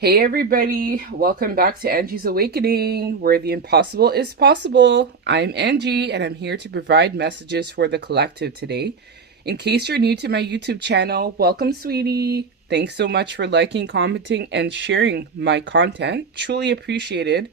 Hey everybody, welcome back to Angie's Awakening, where the impossible is possible. I'm Angie and I'm here to provide messages for the collective today. In case you're new to my YouTube channel, welcome sweetie. Thanks so much for liking, commenting, and sharing my content. Truly appreciated.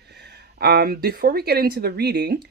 Before we get into the reading,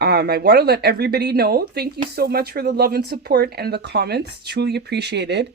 I want to let everybody know, thank you so much for the love and support and the comments. Truly appreciated.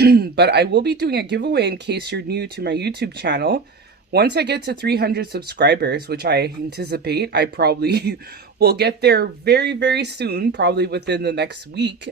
But I will be doing a giveaway in case you're new to my YouTube channel. Once I get to 300 subscribers, which I anticipate, I probably will get there very, very soon, probably within the next week,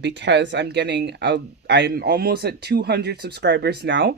because I'm almost at 200 subscribers now.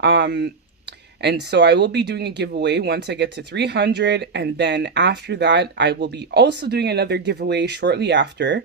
And so I will be doing a giveaway once I get to 300, and then after that, I will be also doing another giveaway shortly after.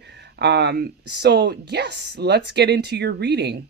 So yes, let's get into your reading.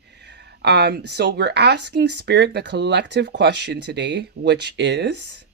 So we're asking Spirit the collective question today, which is,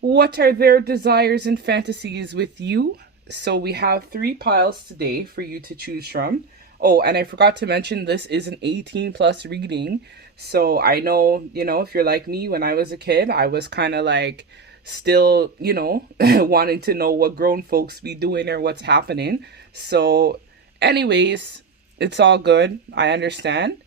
what are their desires and fantasies with you? So we have 3 piles today for you to choose from. Oh, and I forgot to mention this is an 18 plus reading. So I know, if you're like me, when I was a kid, I was kind of like still, wanting to know what grown folks be doing or what's happening. So anyways, it's all good. I understand.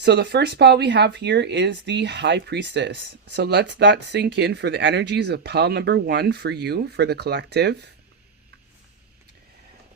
So the first pile we have here is the High Priestess. So let's that sink in for the energies of pile number 1 for you, for the collective.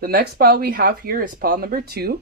The next pile we have here is pile number 2,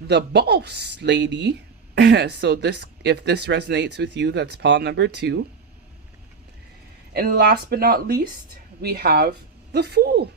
the Boss Lady. So if this resonates with you, that's pile number 2. And last but not least, we have the Fool.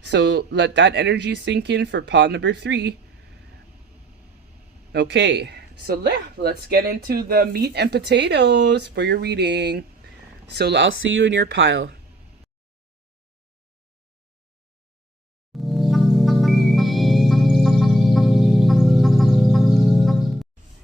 So let that energy sink in for pile number 3. Okay, so let's get into the meat and potatoes for your reading. So I'll see you in your pile.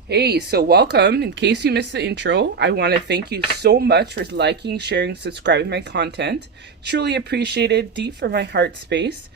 Hey, so welcome. In case you missed the intro, I want to thank you so much for liking, sharing, subscribing my content. Truly appreciated, deep from my heart space.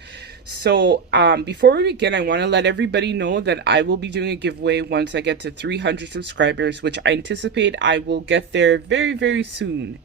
So before we begin, I want to let everybody know that I will be doing a giveaway once I get to 300 subscribers, which I anticipate I will get there very, very soon.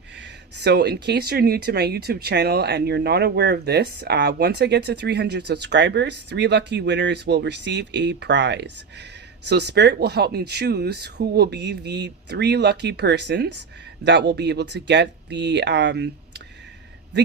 So in case you're new to my YouTube channel and you're not aware of this, once I get to 300 subscribers, 3 lucky winners will receive a prize. So Spirit will help me choose who will be the 3 lucky persons that will be able to get the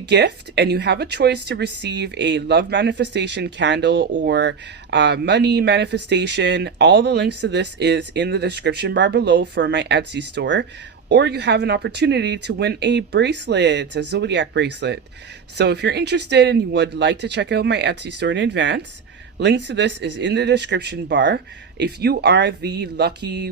gift, and you have a choice to receive a love manifestation candle or money manifestation. All the links to this is in the description bar below for my Etsy store. Or you have an opportunity to win a bracelet, a zodiac bracelet. So if you're interested and you would like to check out my Etsy store in advance, links to this is in the description bar if you are the lucky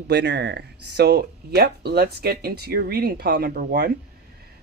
winner. So yep, let's get into your reading, pile number 1.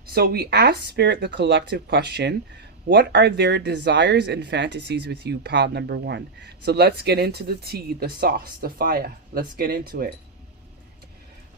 So we asked Spirit the collective question, what are their desires and fantasies with you, pile number 1? So let's get into the tea, the sauce, the fire. Let's get into it.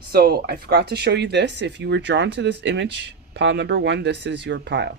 So I forgot to show you this. If you were drawn to this image, pile number 1, this is your pile.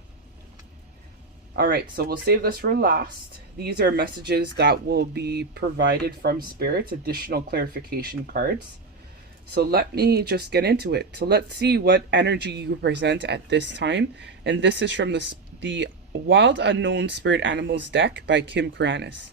All right, so we'll save this for last. These are messages that will be provided from Spirit, additional clarification cards. So let me just get into it. So let's see what energy you present at this time. And this is from the Wild Unknown Spirit Animals deck by Kim Karanis.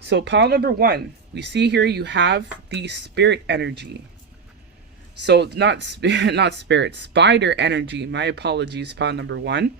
So pile number 1, we see here you have the spirit energy. So not spirit, spider energy. My apologies, pile number 1.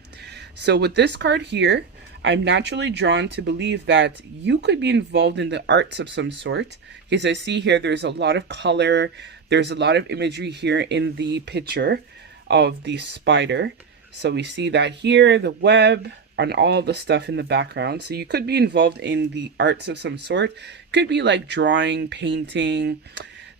So with this card here, I'm naturally drawn to believe that you could be involved in the arts of some sort, because I see here there's a lot of color, there's a lot of imagery here in the picture of the spider. So we see that here, the web, and all the stuff in the background. So you could be involved in the arts of some sort. Could be like drawing, painting,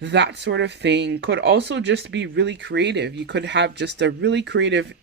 that sort of thing. Could also just be really creative. You could have just a really creative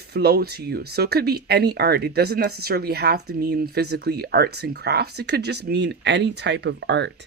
flow to you. So it could be any art. It doesn't necessarily have to mean physically arts and crafts. It could just mean any type of art.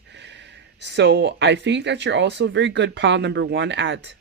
So I think that you're also very good, pile number 1, at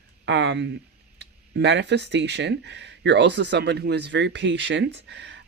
manifestation. You're also someone who is very patient.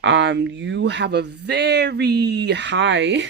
You have a very high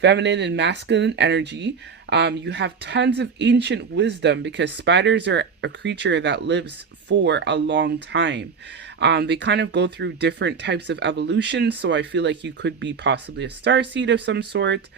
feminine and masculine energy. You have tons of ancient wisdom because spiders are a creature that lives for a long time. They kind of go through different types of evolution, so I feel like you could be possibly a starseed of some sort,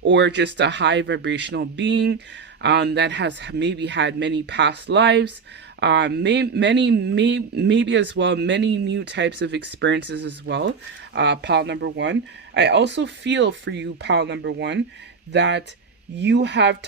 or just a high vibrational being that has maybe had many past lives, maybe as well, many new types of experiences as well. Pile number one. I also feel for you, pile number one, that you have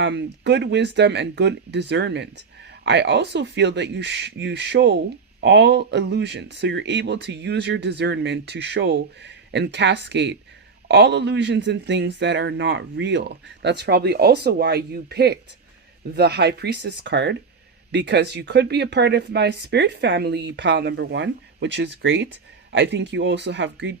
good wisdom and good discernment. I also feel that you show all illusions, so you're able to use your discernment to show and cascade all illusions and things that are not real. That's probably also why you picked the High Priestess card, because you could be a part of my spirit family, pile number one, which is great. I think you also have great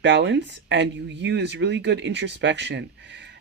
balance and you use really good introspection.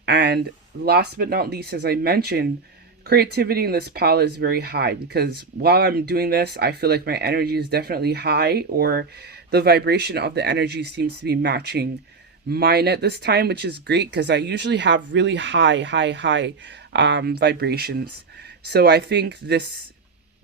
And last but not least, as I mentioned, creativity in this pile is very high, because while I'm doing this, I feel like my energy is definitely high, or the vibration of the energy seems to be matching mine at this time, which is great because I usually have really high vibrations. So I think this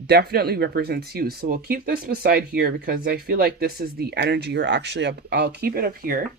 definitely represents you. So we'll keep this beside here because I feel like this is the energy, or actually I'll keep it up here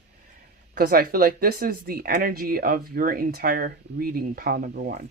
because I feel like this is the energy of your entire reading, pile number one.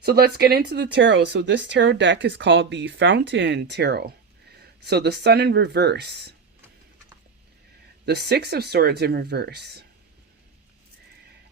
So let's get into the tarot. So this tarot deck is called the Fountain Tarot. So the Sun in reverse, the Six of Swords in reverse,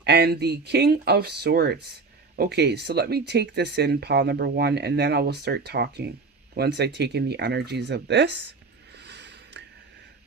and the King of Swords. Okay, so let me take this in, pile number one, and then I will start talking once I take in the energies of this.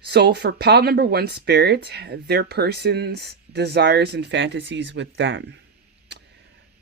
So for pile number one, spirit, their person's desires and fantasies with them.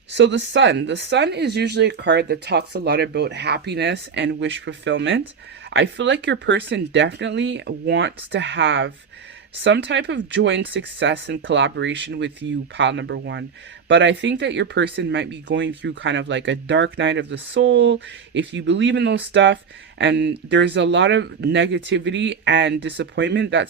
So the Sun is usually a card that talks a lot about happiness and wish fulfillment. I feel like your person definitely wants to have some type of joy and success and collaboration with you, pile number one. But I think that your person might be going through kind of like a dark night of the soul, if you believe in those stuff. And there's a lot of negativity and disappointment that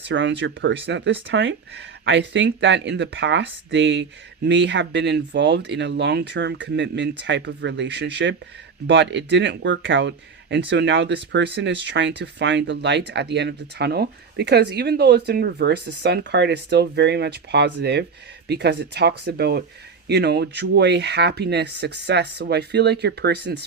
surrounds your person at this time. I think that in the past, they may have been involved in a long-term commitment type of relationship, but it didn't work out. And so now this person is trying to find the light at the end of the tunnel, because even though it's in reverse, the Sun card is still very much positive because it talks about, you know, joy, happiness, success. So I feel like your person's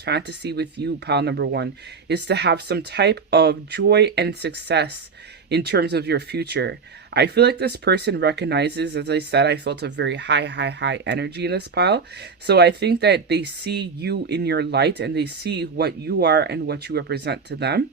fantasy with you, pile number one, is to have some type of joy and success in terms of your future. I feel like this person recognizes, as I said, I felt a very high energy in this pile. So I think that they see you in your light and they see what you are and what you represent to them.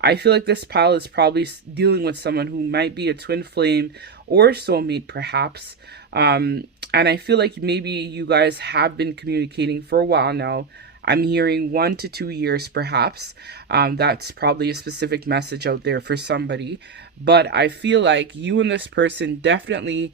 I feel like this pile is probably dealing with someone who might be a twin flame or soulmate, perhaps. And I feel like maybe you guys have been communicating for a while now. I'm hearing 1 to 2 years, perhaps. That's probably a specific message out there for somebody. But I feel like you and this person definitely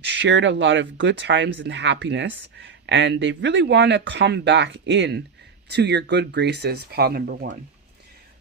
shared a lot of good times and happiness. And they really want to come back in to your good graces, pile number one.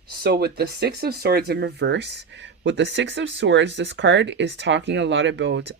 So with the Six of Swords in reverse, with the Six of Swords, this card is talking a lot about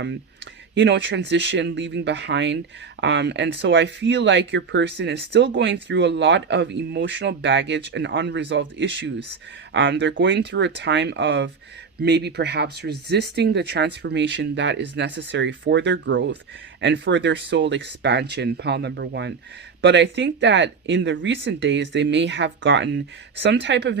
you know, transition, leaving behind. And so I feel like your person is still going through a lot of emotional baggage and unresolved issues. They're going through a time of maybe perhaps resisting the transformation that is necessary for their growth and for their soul expansion, pile number one. But I think that in the recent days, they may have gotten some type of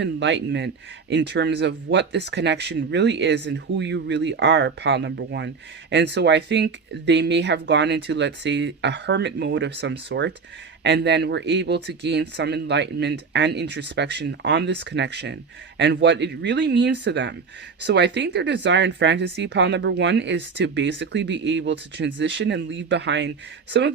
enlightenment in terms of what this connection really is and who you really are, pile number one. And so I think they may have gone into, let's say, a hermit mode of some sort, and then were able to gain some enlightenment and introspection on this connection and what it really means to them. So I think their desire and fantasy, pile number one, is to basically be able to transition and leave behind some of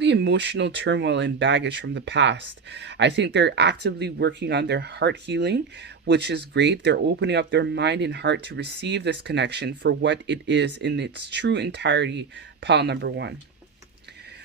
the emotional turmoil and baggage from the past. I think they're actively working on their heart healing, which is great. They're opening up their mind and heart to receive this connection for what it is in its true entirety, pile number one.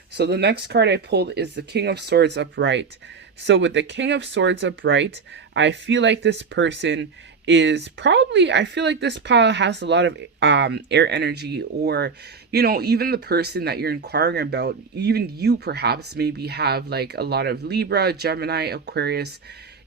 So the next card I pulled is the King of Swords upright. So with the King of Swords upright, I feel like this person is probably, I feel like this pile has a lot of air energy, or even the person that you're inquiring about, even you perhaps maybe have like a lot of Libra, Gemini, Aquarius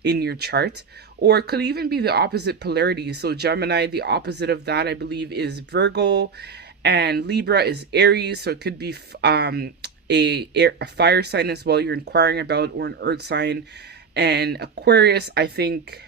in your chart, or it could even be the opposite polarity. So Gemini, the opposite of that, I believe, is Virgo, and Libra is Aries. So it could be a fire sign as well you're inquiring about, or an earth sign. And Aquarius, I think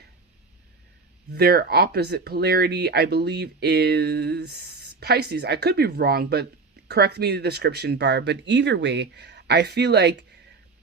their opposite polarity, I believe, is Pisces. I could be wrong, but correct me in the description bar. But either way, I feel like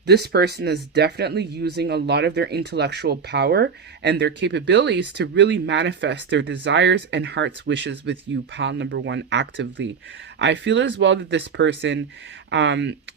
this person is definitely using a lot of their intellectual power and their capabilities to really manifest their desires and heart's wishes with you, pile number one, actively. I feel as well that this person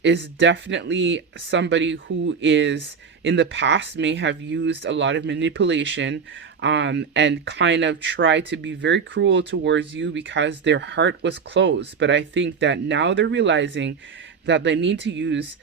is definitely somebody who is in the past may have used a lot of manipulation and kind of tried to be very cruel towards you because their heart was closed. But I think that now they're realizing that they need to use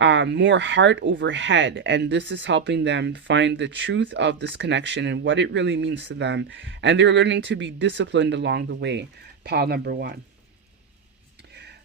more heart over head, and this is helping them find the truth of this connection and what it really means to them, and they're learning to be disciplined along the way, pile number one.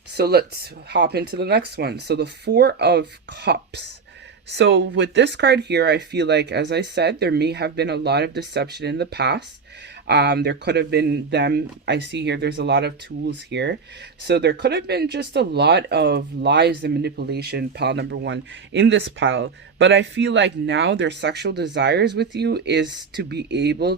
So let's hop into the next one. So the Four of Cups. So with this card here, I feel like, as I said, there may have been a lot of deception in the past. There could have been them. I see here there's a lot of tools here. So there could have been just a lot of lies and manipulation, pile number one, in this pile. But I feel like now their sexual desires with you is to be able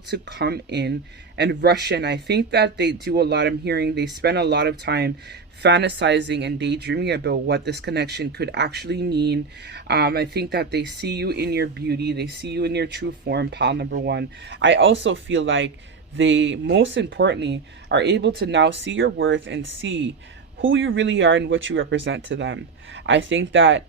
to come in and rush in. I think that they do a lot. I'm hearing they spend a lot of time fantasizing and daydreaming about what this connection could actually mean. I think that they see you in your beauty. They see you in your true form, pile number one. I also feel like they, most importantly, are able to now see your worth and see who you really are and what you represent to them. I think that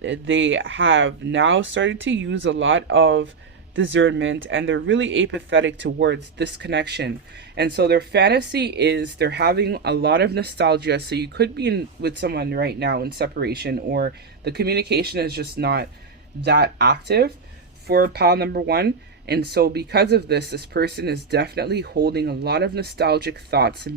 they have now started to use a lot of discernment, and they're really apathetic towards this connection. And so their fantasy is they're having a lot of nostalgia. So you could be with someone right now in separation, or the communication is just not that active for pile number one. And so because of this, this person is definitely holding a lot of nostalgic thoughts and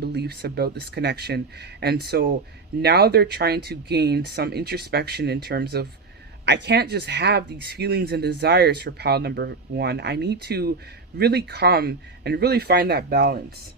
beliefs about this connection. And so now they're trying to gain some introspection in terms of, I can't just have these feelings and desires for pile number one. I need to really come and really find that balance.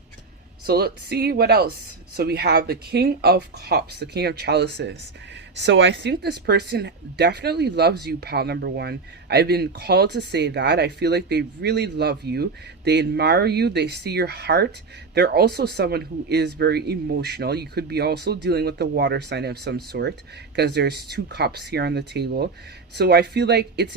So let's see what else. So we have the King of Cups, the King of Chalices. So I think this person definitely loves you, pile number one. I've been called to say that. I feel like they really love you. They admire you. They see your heart. They're also someone who is very emotional. You could be also dealing with a water sign of some sort, because there's two cups here on the table. So I feel like it's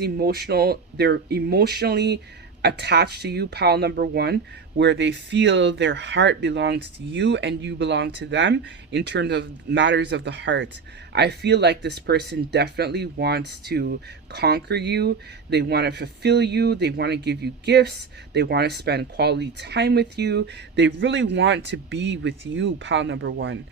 emotional. They're emotionally attached to you, pile number one, where they feel their heart belongs to you and you belong to them in terms of matters of the heart. I feel like this person definitely wants to conquer you. They want to fulfill you. They want to give you gifts. They want to spend quality time with you. They really want to be with you, pile number one.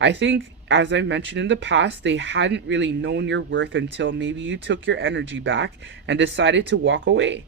I think, as I mentioned in the past, they hadn't really known your worth until maybe you took your energy back and decided to walk away.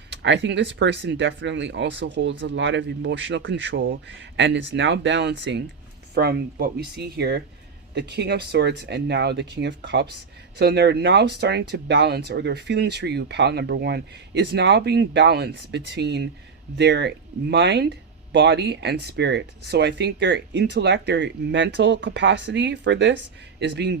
I think this person definitely also holds a lot of emotional control and is now balancing, from what we see here, the King of Swords and now the King of Cups. So they're now starting to balance, or their feelings for you, pile number one, is now being balanced between their mind, body, and spirit. So I think their intellect, their mental capacity for this is being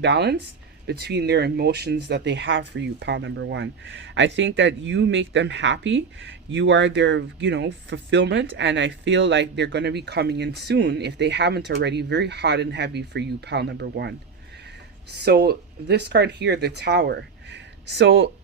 balanced between their emotions that they have for you, pile number one. I think that you make them happy. You are their, fulfillment, and I feel like they're going to be coming in soon, if they haven't already, very hot and heavy for you, pile number one. So this card here, the Tower. So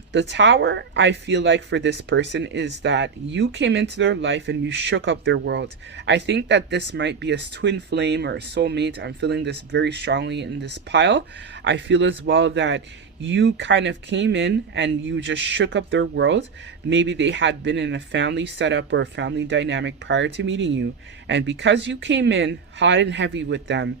the Tower, I feel like for this person, is that you came into their life and you shook up their world. I think that this might be a twin flame or a soulmate. I'm feeling this very strongly in this pile. I feel as well that you kind of came in and you just shook up their world. Maybe they had been in a family setup or a family dynamic prior to meeting you. And because you came in hot and heavy with them,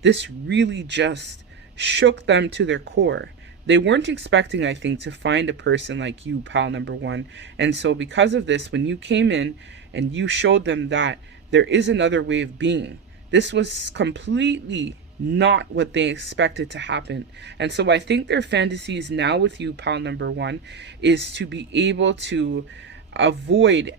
this really just shook them to their core. they weren't expecting, I think, to find a person like you, pal number one. And so because of this, when you came in and you showed them that there is another way of being, this was completely not what they expected to happen. And so I think their fantasies now with you, pal number one, is to be able to avoid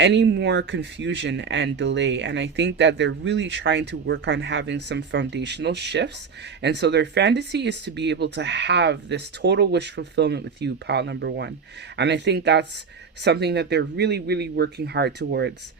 any more confusion and delay. And I think that they're really trying to work on having some foundational shifts. And so their fantasy is to be able to have this total wish fulfillment with you, pal number one. And I think that's something that they're really, really working hard towards.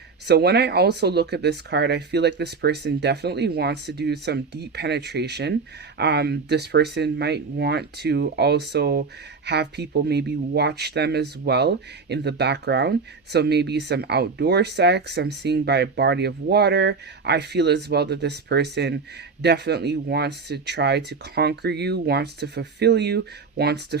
So when I also look at this card, I feel like this person definitely wants to do some deep penetration. This person might want to also have people maybe watch them as well in the background. So maybe some outdoor sex I'm seeing by a body of water. I feel as well that this person definitely wants to try to conquer you, wants to fulfill you, wants to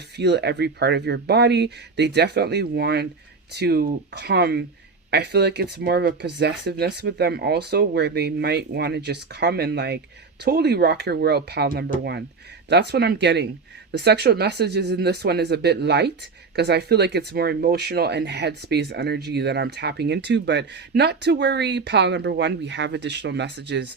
feel every part of your body. They definitely want to come. I feel like it's more of a possessiveness with them also, where they might want to just come and like totally rock your world, pal number one. That's what I'm getting. The sexual messages in this one is a bit light because I feel like it's more emotional and headspace energy that I'm tapping into, but not to worry, pal number one. We have additional messages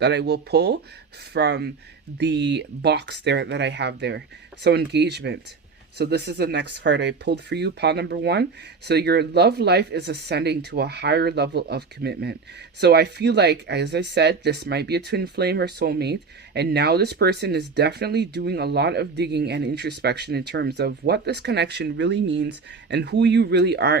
that I will pull from the box there that I have there. So engagement. So this is the next card I pulled for you, pal number one. So your love life is ascending to a higher level of commitment. So I feel like, as I said, this might be a twin flame or soulmate. And now this person is definitely doing a lot of digging and introspection in terms of what this connection really means and who you really are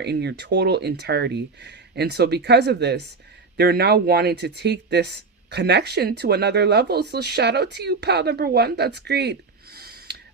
in your total entirety. And so because of this, they're now wanting to take this connection to another level. So shout out to you, pal number one. That's great.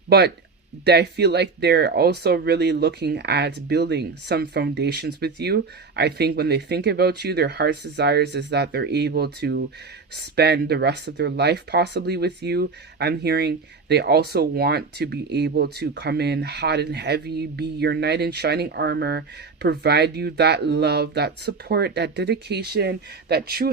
But I feel like they're also really looking at building some foundations with you. I think when they think about you, their heart's desires is that they're able to spend the rest of their life possibly with you. I'm hearing they also want to be able to come in hot and heavy, be your knight in shining armor, provide you that love, that support, that dedication, that true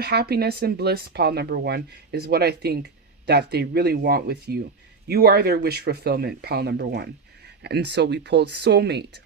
happiness and bliss, pal number one, is what I think that they really want with you. You are their wish fulfillment, pal number one. And so we pulled soulmate.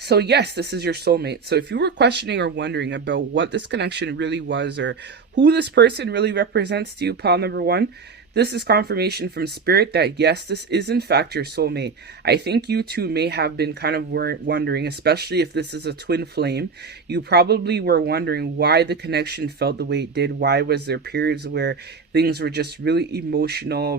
So yes, this is your soulmate. So if you were questioning or wondering about what this connection really was or who this person really represents to you, pal number one, this is confirmation from spirit that yes, this is in fact your soulmate. I think you two may have been kind of wondering, especially if this is a twin flame, you probably were wondering why the connection felt the way it did. Why was there periods where things were just really emotional,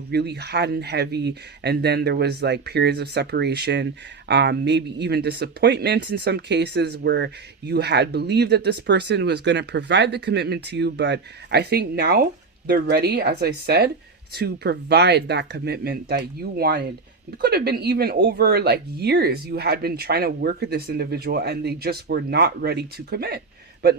really hot and heavy, and then there was like periods of separation, maybe even disappointment in some cases where you had believed that this person was going to provide the commitment to you. But I think now they're ready, as I said, to provide that commitment that you wanted. It could have been even over like years you had been trying to work with this individual and they just were not ready to commit. But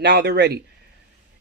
now they're ready.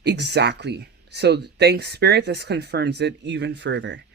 Exactly. So thanks, Spirit. This confirms it even further.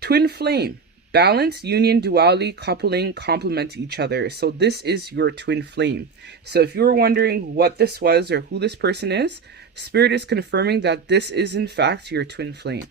Twin flame. Balance, union, duality, coupling, complement each other. So this is your twin flame. So if you were wondering what this was or who this person is, Spirit is confirming that this is in fact your twin flame.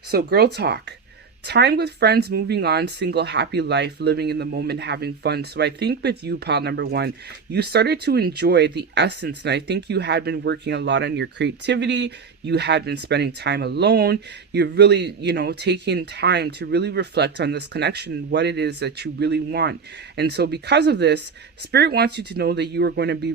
So girl talk. Time with friends, moving on, single, happy life, living in the moment, having fun. So I think with you, pal number one, you started to enjoy the essence. And I think you had been working a lot on your creativity. You had been spending time alone. You're really, taking time to really reflect on this connection, what it is that you really want. And so because of this, Spirit wants you to know that you are going to be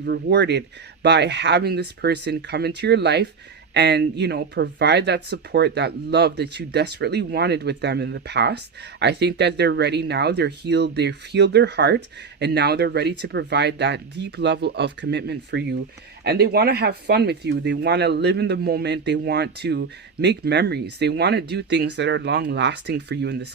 rewarded by having this person come into your life and, provide that support, that love that you desperately wanted with them in the past. I think that they're ready now. They're healed. They've healed their heart. And now they're ready to provide that deep level of commitment for you. And they want to have fun with you. They want to live in the moment. They want to make memories. They want to do things that are long lasting for you in this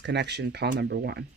connection, pal number one.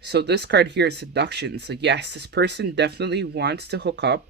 So this card here is seduction. So yes, this person definitely wants to hook up.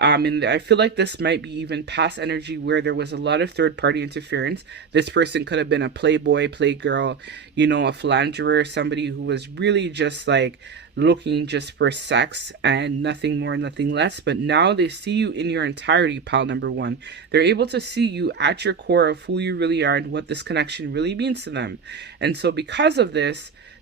And I feel like this might be even past energy where there was a lot of third party interference. This person could have been a playboy, playgirl, you know, a philanderer, somebody who was really just like looking just for sex and nothing more, nothing less. But now they see you in your entirety, pile number one. They're able to see you at your core of who you really are and what this connection really means to them. And so because of this,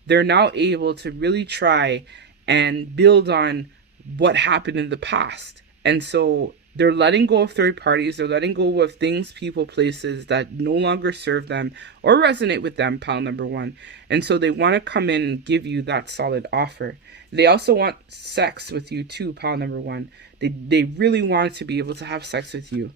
they're now able to really try and build on what happened in the past. And so they're letting go of third parties. They're letting go of things, people, places that no longer serve them or resonate with them, pile number one. And so they want to come in and give you that solid offer. They also want sex with you too, pile number one. They really want to be able to have sex with you.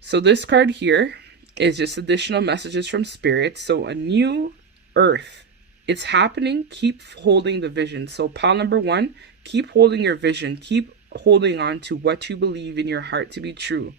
So this card here is just additional messages from spirit. So a new earth. It's happening. Keep holding the vision. So pile number one, keep holding your vision. Keep holding on to what you believe in your heart to be true.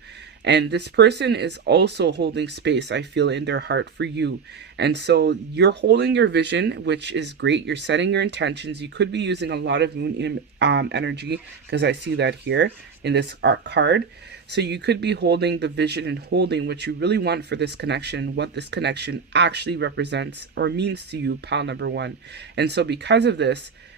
And this person is also holding space, I feel, in their heart for you. And so you're holding your vision, which is great. You're setting your intentions. You could be using a lot of moon energy, because I see that here in this art card. So you could be holding the vision and holding what you really want for this connection, what this connection actually represents or means to you, pile number one. And so because of this,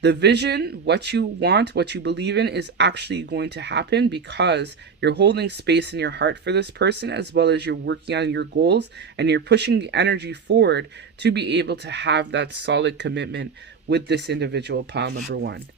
the vision, what you want, what you believe in is actually going to happen because you're holding space in your heart for this person, as well as you're working on your goals and you're pushing the energy forward to be able to have that solid commitment with this individual, pile number one.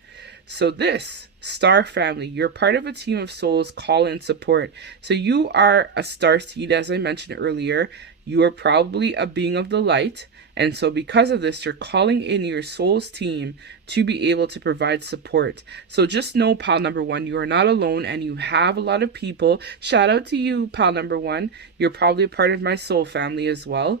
So this star family, you're part of a team of souls, call and support. So you are a star seed, as I mentioned earlier. You are probably a being of the light. And so because of this, you're calling in your soul's team to be able to provide support. So just know, pile number one, you are not alone and you have a lot of people. Shout out to you, pile number one. You're probably a part of my soul family as well,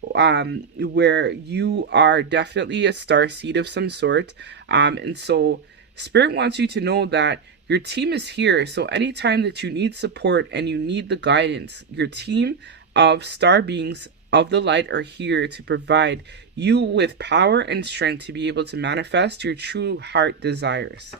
where you are definitely a star seed of some sort. And so Spirit wants you to know that your team is here. So anytime that you need support and you need the guidance, your team of star beings of the light are here to provide you with power and strength to be able to manifest your true heart desires.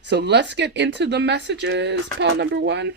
So let's get into the messages, pile number one.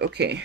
Okay.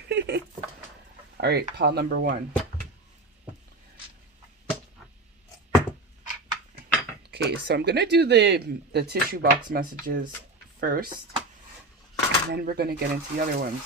All right, pile number one. Okay, so I'm going to do the tissue box messages first, and then we're going to get into the other ones.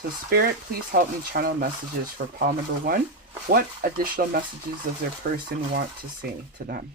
So Spirit, please help me channel messages for pile number one. What additional messages does their person want to say to them?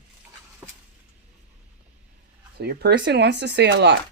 So your person wants to say a lot.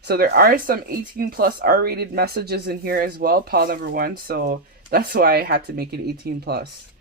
So there are some 18 plus R-rated messages in here as well, pile number one. So that's why I had to make it 18 plus.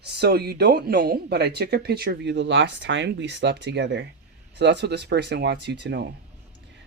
So you don't know, but I took a picture of you the last time we slept together. So that's what this person wants you to know.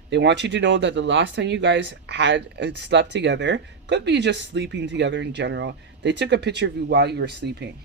They want you to know that the last time you guys had slept together, could be just sleeping together in general, they took a picture of you while you were sleeping.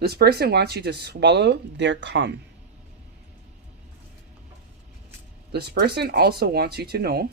This person wants you to swallow their cum. This person also wants you to know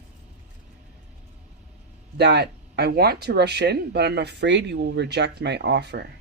that I want to rush in, but I'm afraid you will reject my offer.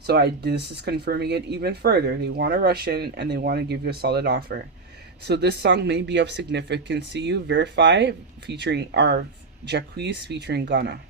So this is confirming it even further. They want to rush in and they want to give you a solid offer. So this song may be of significance to you. Verify featuring our Jacquees featuring Ghana.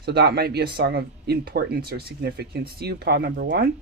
So that might be a song of importance or significance to you, pile number one.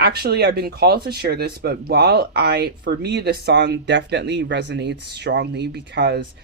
Actually, I've been called to share this, but for me, this song definitely resonates strongly because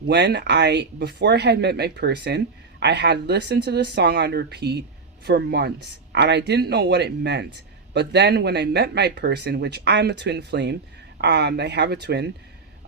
before I had met my person, I had listened to this song on repeat for months and I didn't know what it meant. But then when I met my person, which I'm a twin flame, I have a twin,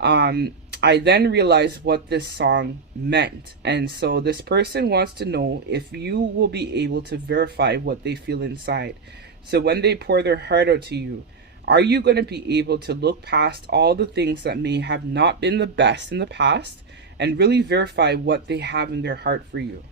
I then realized what this song meant. And so this person wants to know if you will be able to verify what they feel inside. So when they pour their heart out to you, are you going to be able to look past all the things that may have not been the best in the past and really verify what they have in their heart for you?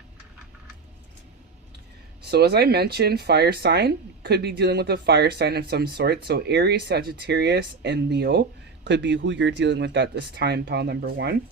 So as I mentioned, fire sign could be dealing with a fire sign of some sort. So Aries, Sagittarius, and Leo could be who you're dealing with at this time, pile number one.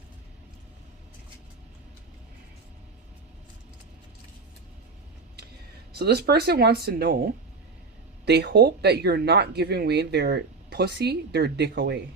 So this person wants to know, they hope that you're not giving away their pussy, their dick away.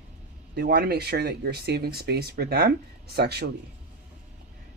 They want to make sure that you're saving space for them sexually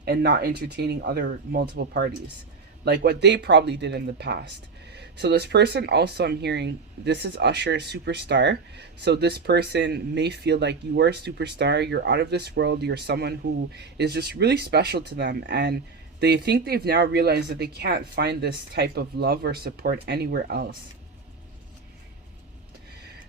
and not entertaining other multiple parties, like what they probably did in the past. So this person also, I'm hearing, this is Usher, superstar. So this person may feel like you are a superstar, you're out of this world, you're someone who is just really special to them, and they think they've now realized that they can't find this type of love or support anywhere else.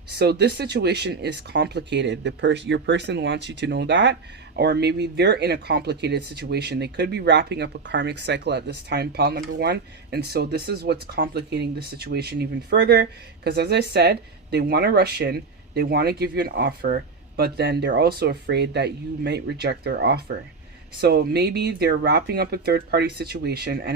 So this situation is complicated. Your person wants you to know that, or maybe they're in a complicated situation. They could be wrapping up a karmic cycle at this time, pile number one. And so this is what's complicating the situation even further. Because as I said, they want to rush in. They want to give you an offer, but then they're also afraid that you might reject their offer. So maybe they're wrapping up a third party situation and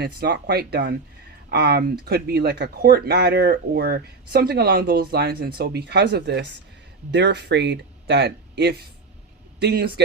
it's not quite done. Could be like a court matter or something along those lines. And so because of this, they're afraid that if things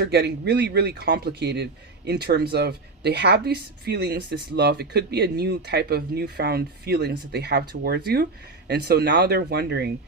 are getting really, really complicated in terms of they have these feelings, this love, it could be a new type of newfound feelings that they have towards you. And so now they're wondering,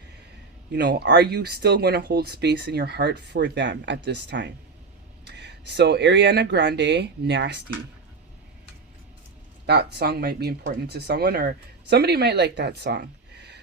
are you still going to hold space in your heart for them at this time? So Ariana Grande, Nasty. That song might be important to someone, or somebody might like that song.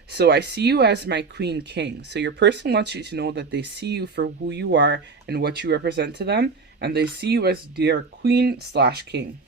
So I see you as my queen king. So your person wants you to know that they see you for who you are and what you represent to them, and they see you as their queen/king.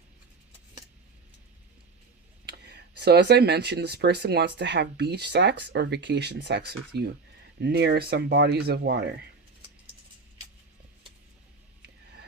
So as I mentioned, this person wants to have beach sex or vacation sex with you near some bodies of water.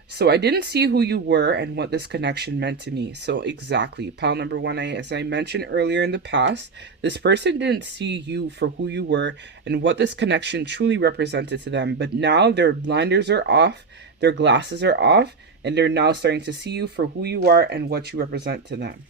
So I didn't see who you were and what this connection meant to me. So exactly, pile number one, as I mentioned earlier in the past, this person didn't see you for who you were and what this connection truly represented to them. But now their blinders are off, their glasses are off, and they're now starting to see you for who you are and what you represent to them.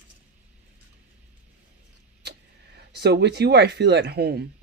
So with you, I feel at home.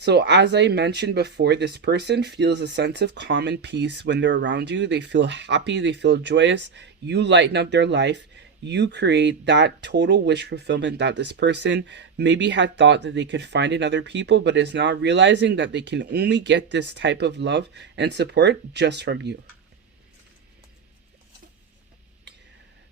So as I mentioned before, this person feels a sense of calm and peace when they're around you. They feel happy, they feel joyous. You lighten up their life. You create that total wish fulfillment that this person maybe had thought that they could find in other people, but is now realizing that they can only get this type of love and support just from you.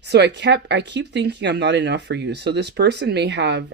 So I keep thinking I'm not enough for you. So this person may have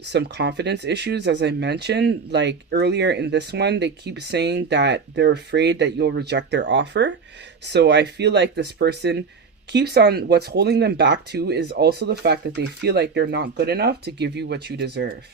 some confidence issues, as I mentioned. Like earlier in this one, they keep saying that they're afraid that you'll reject their offer. So I feel like this person keeps on, what's holding them back too is also the fact that they feel like they're not good enough to give you what you deserve.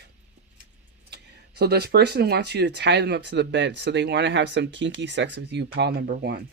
So this person wants you to tie them up to the bed. So they want to have some kinky sex with you, pile number one.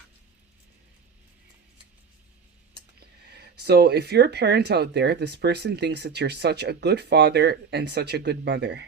So if you're a parent out there, this person thinks that you're such a good father and such a good mother.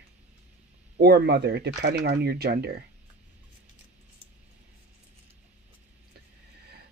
Or mother, depending on your gender.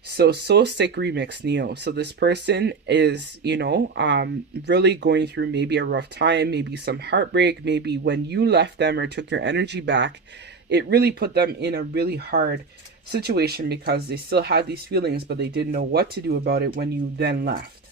So Sick Remix, Neo. So this person is, really going through maybe a rough time, maybe some heartbreak, maybe when you left them or took your energy back, it really put them in a really hard situation because they still had these feelings, but they didn't know what to do about it when you then left.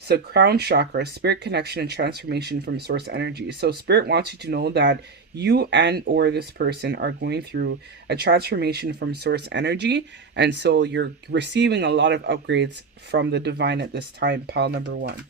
So crown chakra, spirit connection and transformation from source energy. So spirit wants you to know that you and or this person are going through a transformation from source energy. And so you're receiving a lot of upgrades from the divine at this time, pile number one.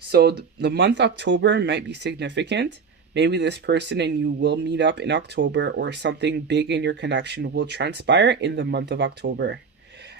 So the month October might be significant. Maybe this person and you will meet up in October, or something big in your connection will transpire in the month of October.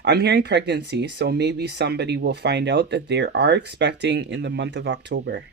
I'm hearing pregnancy, so maybe somebody will find out that they are expecting in the month of October.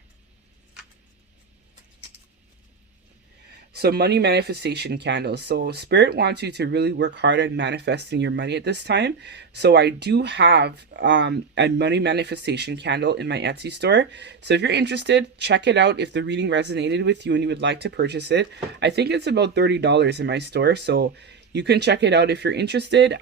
So money manifestation candles. So spirit wants you to really work hard on manifesting your money at this time. So I do have a money manifestation candle in my Etsy store. So if you're interested, check it out. If the reading resonated with you and you would like to purchase it, I think it's about $30 in my store. So you can check it out if you're interested.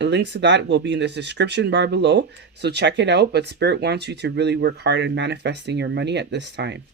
Links to that will be in the description bar below. So check it out. But spirit wants you to really work hard on manifesting your money at this time.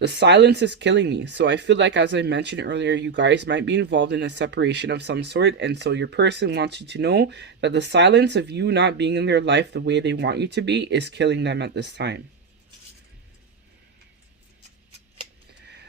The silence is killing me. So I feel like, as I mentioned earlier, you guys might be involved in a separation of some sort. And so your person wants you to know that the silence of you not being in their life the way they want you to be is killing them at this time.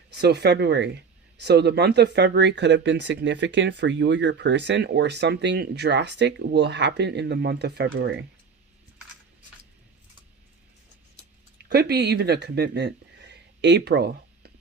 So February. So the month of February could have been significant for you or your person, or something drastic will happen in the month of February. Could be even a commitment. April.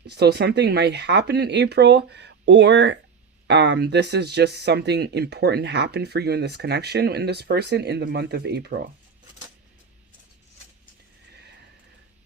So something might happen in April, or this is just something important happen for you in this connection, in this person, in the month of April.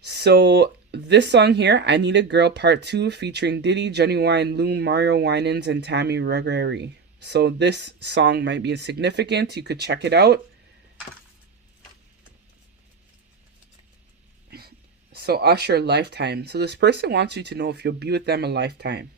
So this song here, I Need a Girl Part 2, featuring Diddy, Genuine, Loom, Mario Winans, and Tammy Ruggieri. So this song might be significant. You could check it out. So Usher, Lifetime. So this person wants you to know if you'll be with them a lifetime.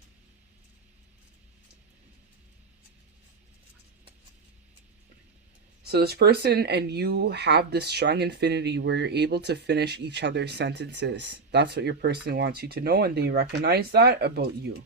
So this person and you have this strong infinity where you're able to finish each other's sentences. That's what your person wants you to know, and they recognize that about you.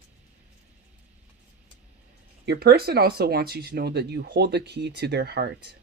Your person also wants you to know that you hold the key to their heart.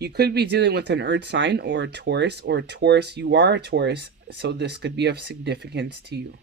You could be dealing with an earth sign or a Taurus, you are a Taurus, so this could be of significance to you.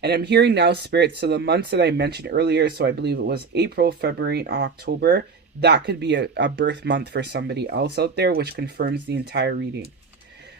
And I'm hearing now, Spirit, so the months that I mentioned earlier, so I believe it was April, February, and October, that could be a birth month for somebody else out there, which confirms the entire reading.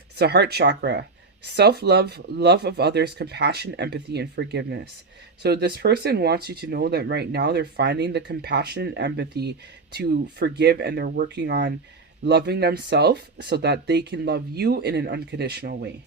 So heart chakra. Self-love, love of others, compassion, empathy, and forgiveness. So this person wants you to know that right now they're finding the compassion and empathy to forgive, and they're working on loving themselves so that they can love you in an unconditional way.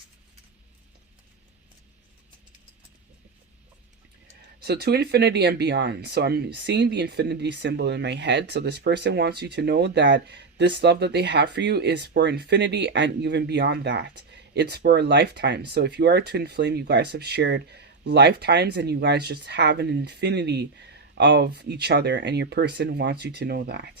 So to infinity and beyond. So I'm seeing the infinity symbol in my head. So this person wants you to know that this love that they have for you is for infinity and even beyond that. It's for a lifetime. So if you are a twin flame, you guys have shared lifetimes and you guys just have an infinity of each other, and your person wants you to know that.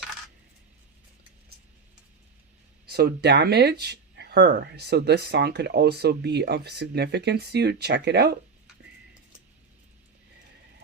So damage, her. So this song could also be of significance to you. Check it out.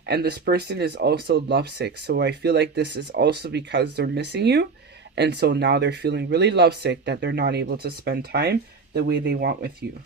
And this person is also lovesick. So I feel like this is also because they're missing you. And so now they're feeling really lovesick that they're not able to spend time the way they want with you.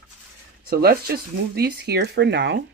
So let's just move these here for now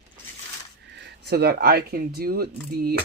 so that I can do the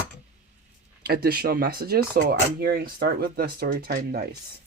additional messages. So I'm hearing start with the Storytime dice.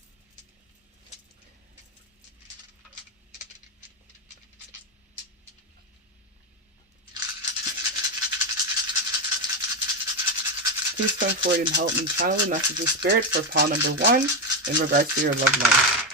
Please come forward and help me channel the message of spirit for pile number 1 in regards to your love life.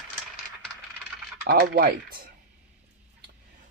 All white.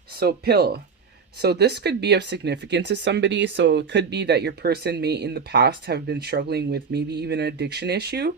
So pill. So this could be of significance to somebody. So it could be that your person may in the past have been struggling with maybe even an addiction issue,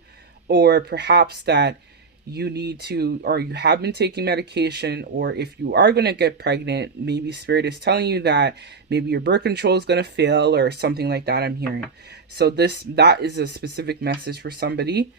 or perhaps that you need to, or you have been taking medication, or if you are going to get pregnant, maybe spirit is telling you that maybe your birth control is going to fail or something like that, I'm hearing. So that is a specific message for somebody.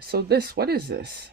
So what is this?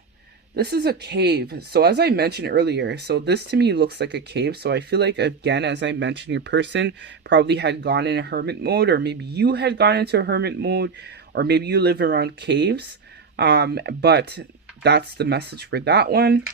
This is a cave. So as I mentioned earlier, so this to me looks like a cave. So I feel like, again, as I mentioned, your person probably had gone in a hermit mode, or maybe you had gone into a hermit mode, or maybe you live around caves. But that's the message for that one.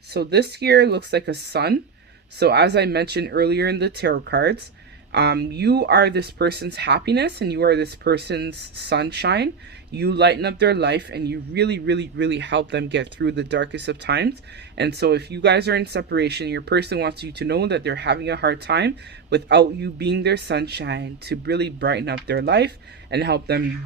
So this here looks like a sun. So as I mentioned earlier in the tarot cards, you are this person's happiness and you are this person's sunshine. You lighten up their life and you really, really, really help them get through the darkest of times. And so if you guys are in separation, your person wants you to know that they're having a hard time without you being their sunshine to really brighten up their life and help them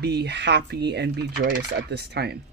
be happy and be joyous at this time.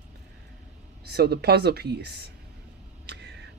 So the puzzle piece.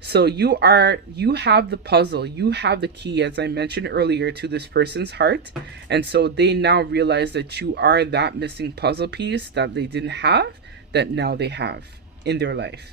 So you have the puzzle, you have the key, as I mentioned earlier, to this person's heart. And so they now realize that you are that missing puzzle piece that they didn't have, that now they have in their life.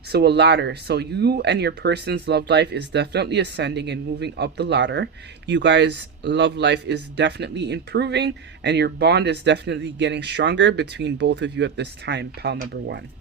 So a ladder. So you and your person's love life is definitely ascending and moving up the ladder. You guys' love life is definitely improving, and your bond is definitely getting stronger between both of you at this time, pal number 1.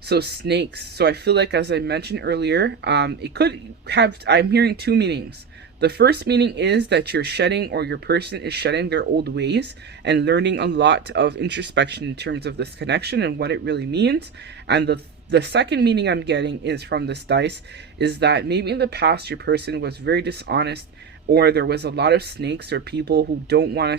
So snakes. So I feel like, as I mentioned earlier, it could have, I'm hearing two meanings. The first meaning is that you're shedding, or your person is shedding their old ways and learning a lot of introspection in terms of this connection and what it really means. And the second meaning I'm getting is from this dice is that maybe in the past your person was very dishonest, or there was a lot of snakes or people who don't want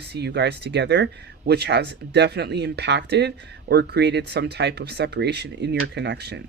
to see you guys together, which has definitely impacted or created some type of separation in your connection.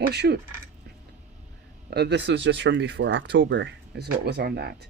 Oh shoot. This was just from before. October is what was on that.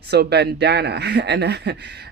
So bandana and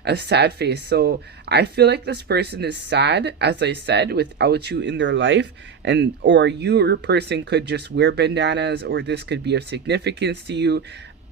a sad face. So I feel like this person is sad, as I said, without you in their life, and or you or your person could just wear bandanas, or this could be of significance to you,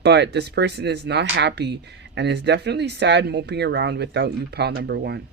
but this person is not happy and is definitely sad, moping around without you, pile number one.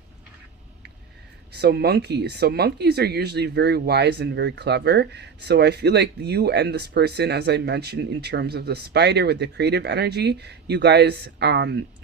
So monkeys. So monkeys are usually very wise and very clever. So I feel like you and this person, as I mentioned in terms of the spider with the creative energy, you guys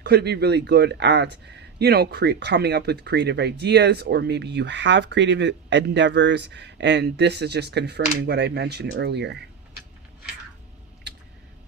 could be really good at, you know, coming up with creative ideas, or maybe you have creative endeavors, and this is just confirming what I mentioned earlier.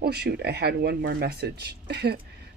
Oh shoot, I had one more message.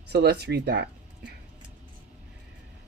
So let's read that.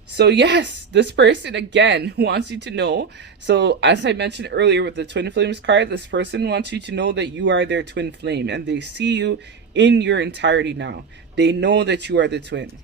So yes, this person again wants you to know. So as I mentioned earlier with the twin flames card, this person wants you to know that you are their twin flame, and they see you in your entirety now. They know that you are the twin.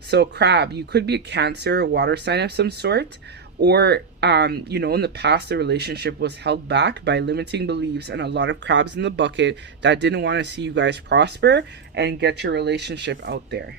So crab, you could be a Cancer, a water sign of some sort, or you know, in the past the relationship was held back by limiting beliefs and a lot of crabs in the bucket that didn't want to see you guys prosper and get your relationship out there.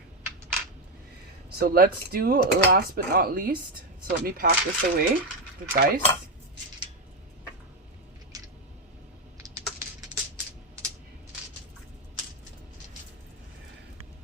So let's do last but not least. So let me pack this away, the dice.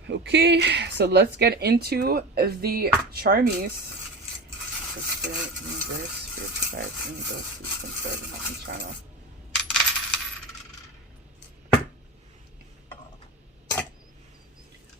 Okay, so let's get into the charmies.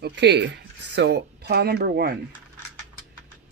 Okay, so pile number one.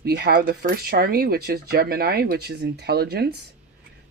We have the first charmy, which is Gemini, which is intelligence.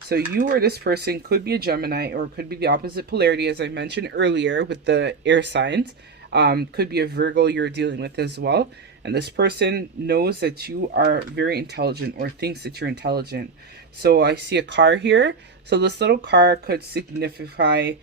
So you or this person could be a Gemini, or could be the opposite polarity, as I mentioned earlier with the air signs. Could be a Virgo you're dealing with as well. And this person knows that you are very intelligent, or thinks that you're intelligent. So I see a car here. So this little car could signify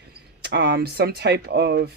some type of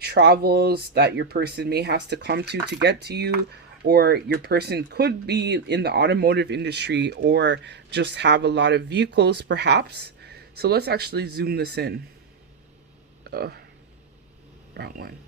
travels that your person may have to come to get to you, or your person could be in the automotive industry, or just have a lot of vehicles perhaps. So let's actually zoom this in. Wrong one.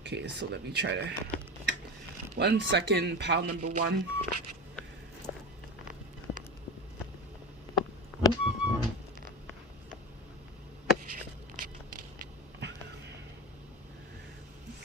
Okay, so let me try to, 1 second, pile number one.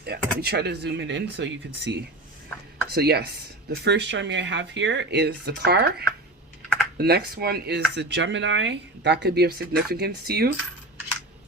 Yeah, let me try to zoom it in so you can see. So yes, the first charmy I have here is the car. The next one is the Gemini. That could be of significance to you.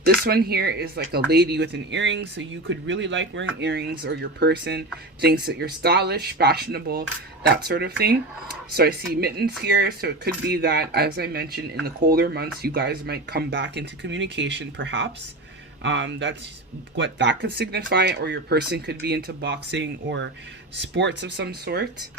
This one here is like a lady with an earring, so you could really like wearing earrings, or your person thinks that you're stylish, fashionable, that sort of thing. So I see mittens here, so it could be that, as I mentioned, in the colder months you guys might come back into communication perhaps. That's what that could signify, or your person could be into boxing or sports of some sort.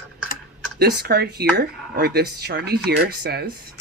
This card here, or this charmy here, says,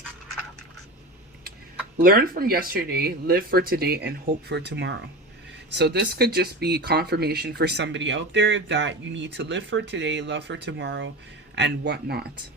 learn from yesterday, live for today, and hope for tomorrow. So this could just be confirmation for somebody out there that you need to live for today, love for tomorrow, and whatnot.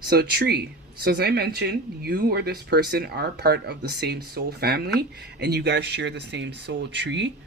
So tree. So as I mentioned, you or this person are part of the same soul family, and you guys share the same soul tree.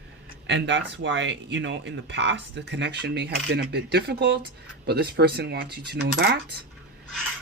And that's why, you know, in the past, the connection may have been a bit difficult, but this person wants you to know that.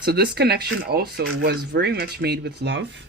So this connection also was very much made with love,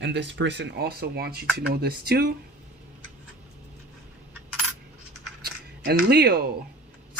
and this person also wants you to know this too. And Leo.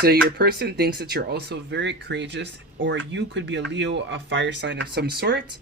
So your person thinks that you're also very courageous, or you could be a Leo, a fire sign of some sort.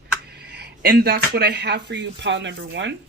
And that's what I have for you, pile number one.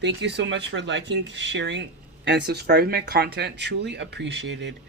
Thank you so much for liking, sharing, and subscribing my content. Truly appreciated.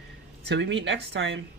Till we meet next time.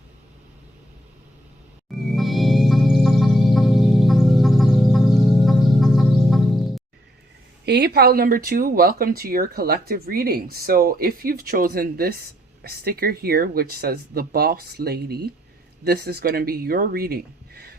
Hey, pile number 2, welcome to your collective reading. So if you've chosen this sticker here, which says the boss lady, this is going to be your reading.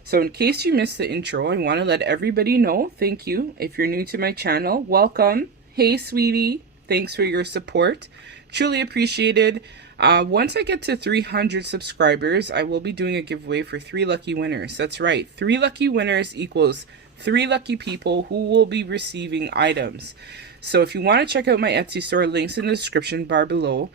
So in case you missed the intro, I want to let everybody know, thank you. If you're new to my channel, welcome. Hey, sweetie, thanks for your support. Truly appreciated. Once I get to 300 subscribers, I will be doing a giveaway for 3 lucky winners. That's right, 3 lucky winners equals 3 lucky people who will be receiving items. So if you want to check out my Etsy store, links in the description bar below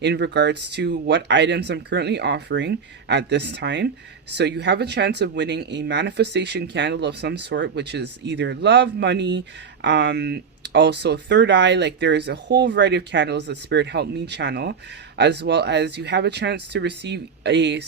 in regards to what items I'm currently offering at this time. So you have a chance of winning a manifestation candle of some sort, which is either love, money, also third eye. Like, there is a whole variety of candles that Spirit helped me channel, as well as you have a chance to receive a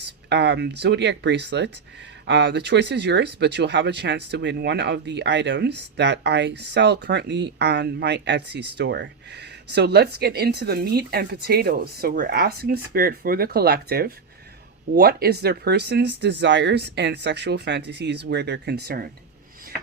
zodiac bracelet. The choice is yours, but you'll have a chance to win one of the items that I sell currently on my Etsy store. So let's get into the meat and potatoes. So we're asking Spirit for the collective, what is their person's desires and sexual fantasies where they're concerned?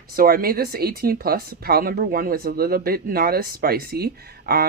So I made this 18 plus. Pile number 1 was a little bit not as spicy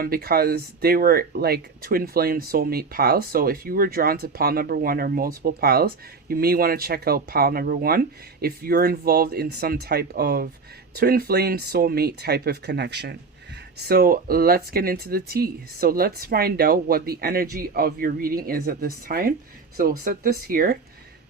because they were like twin flame soulmate piles. So if you were drawn to pile number 1 or multiple piles, you may want to check out pile number 1 if you're involved in some type of twin flame soulmate type of connection. So let's get into the tea. So let's find out what the energy of your reading is at this time. So we'll set this here.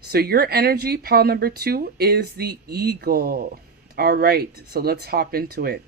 So your energy, pile number 2, is the eagle. All right, so let's hop into it.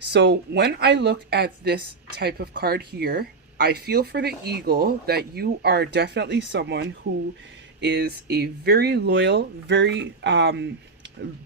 So when I look at this type of card here, I feel for the eagle that you are definitely someone who is a very loyal, very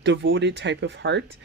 devoted type of heart.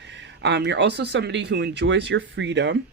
You're also somebody who enjoys your freedom.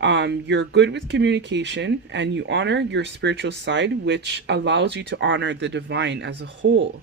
You're good with communication, and you honor your spiritual side, which allows you to honor the divine as a whole.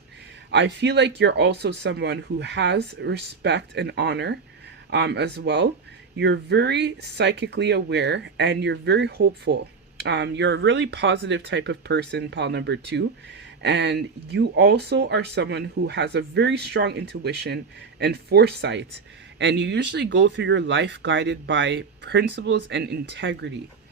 I feel like you're also someone who has respect and honor as well. You're very psychically aware, and you're very hopeful. You're a really positive type of person, pile number 2. And you also are someone who has a very strong intuition and foresight. And you usually go through your life guided by principles and integrity.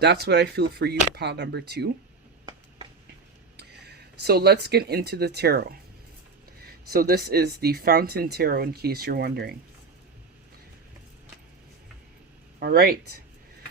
That's what I feel for you, pile number 2. So let's get into the tarot. So this is the Fountain Tarot, in case you're wondering. All right.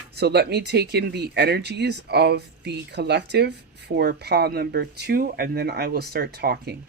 So let me take in the energies of the collective for pile number 2, and then I will start talking.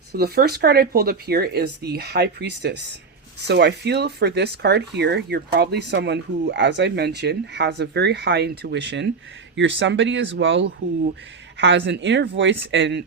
So the first card I pulled up here is the High Priestess. So I feel for this card here, you're probably someone who, as I mentioned, has a very high intuition. You're somebody as well who has an inner voice and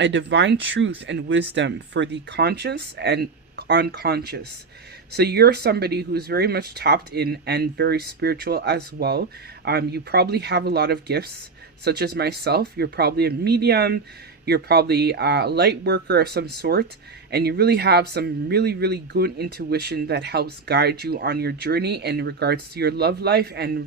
a divine truth and wisdom for the conscious and unconscious. So you're somebody who's very much tapped in and very spiritual as well. You probably have a lot of gifts, such as myself. You're probably a medium. You're probably a light worker of some sort, and you really have some really good intuition that helps guide you on your journey in regards to your love life and in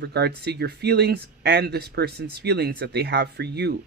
regards to your feelings and this person's feelings that they have for you.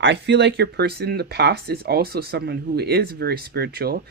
I feel like your person in the past is also someone who is very spiritual,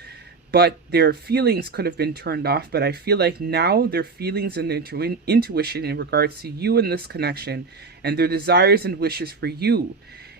but their feelings could have been turned off. But I feel like now their feelings and their intuition in regards to you and this connection and their desires and wishes for you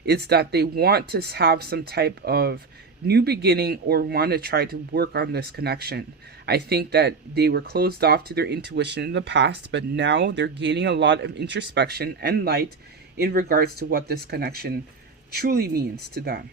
is that they want to have some type of new beginning or want to try to work on this connection. I think that they were closed off to their intuition in the past, but now they're gaining a lot of introspection and light in regards to what this connection truly means to them.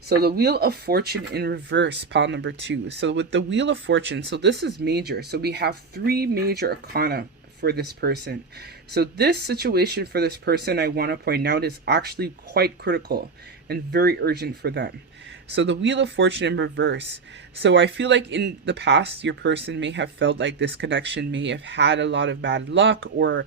So the Wheel of Fortune in reverse, pile number 2. So with the Wheel of Fortune, so this is major. So we have 3 major arcana for this person. So this situation for this person, I want to point out, is actually quite critical and very urgent for them. So the Wheel of Fortune in reverse. So I feel like in the past, your person may have felt like this connection may have had a lot of bad luck, or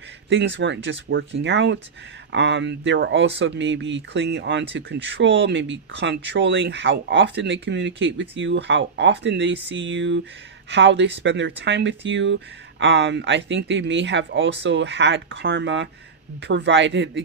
things weren't just working out. They were also maybe clinging on to control, maybe controlling how often they communicate with you, how often they see you, how they spend their time with you. I think they may have also had karma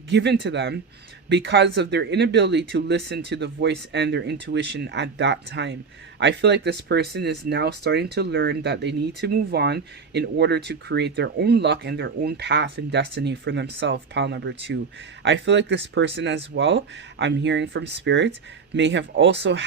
given to them because of their inability to listen to the voice and their intuition at that time. I feel like this person is now starting to learn that they need to move on in order to create their own luck and their own path and destiny for themselves, pile number 2. I feel like this person as well, I'm hearing from spirit, may have also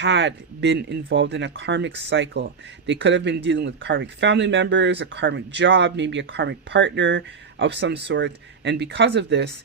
been involved in a karmic cycle. They could have been dealing with karmic family members, a karmic job, maybe a karmic partner of some sort. And because of this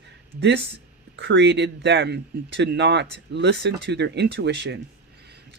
created them to not listen to their intuition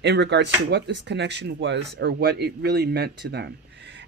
in regards to what this connection was or what it really meant to them.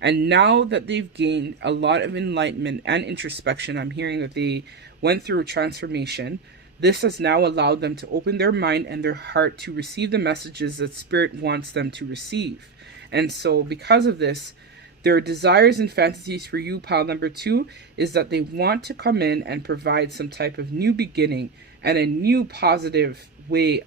And now that they've gained a lot of enlightenment and introspection, I'm hearing that they went through a transformation. This has now allowed them to open their mind and their heart to receive the messages that Spirit wants them to receive. And so because of this, their desires and fantasies for you, pile number 2, is that they want to come in and provide some type of new beginning and a new positive way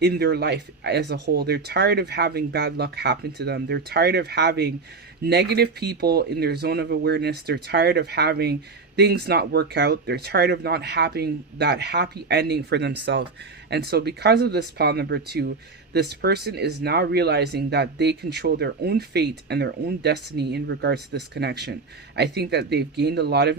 in their life as a whole. They're tired of having bad luck happen to them. They're tired of having negative people in their zone of awareness. They're tired of having things not work out. They're tired of not having that happy ending for themselves. And so because of this, pile number 2, this person is now realizing that they control their own fate and their own destiny in regards to this connection. I think that they've gained a lot of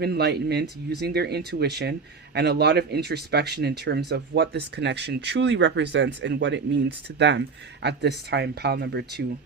enlightenment using their intuition and a lot of introspection in terms of what this connection truly represents and what it means to them at this time, pile number 2.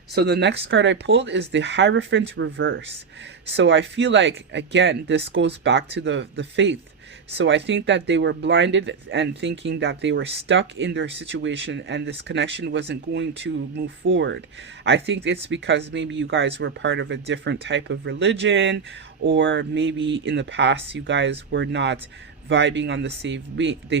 So the next card I pulled is the Hierophant reverse. So I feel like, again, this goes back to the faith. So I think that they were blinded and thinking that they were stuck in their situation and this connection wasn't going to move forward. I think it's because maybe you guys were part of a different type of religion, or maybe in the past you guys were not vibing on the same they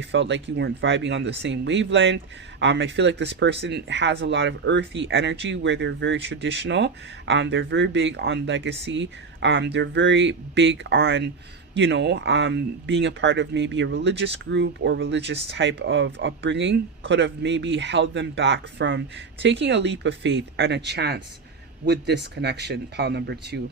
felt like you weren't vibing on the same wavelength. I feel like this person has a lot of earthy energy where they're very traditional. They're very big on legacy. They're very big on being a part of maybe a religious group or religious type of upbringing could have maybe held them back from taking a leap of faith and a chance with this connection, pile number 2.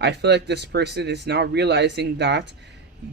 I feel like this person is now realizing that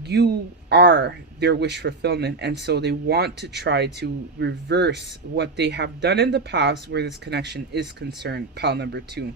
you are their wish fulfillment, and so they want to try to reverse what they have done in the past where this connection is concerned, pile number 2.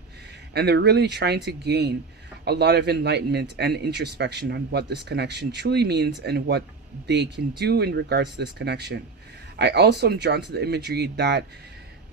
And they're really trying to gain a lot of enlightenment and introspection on what this connection truly means and what they can do in regards to this connection. I also am drawn to the imagery that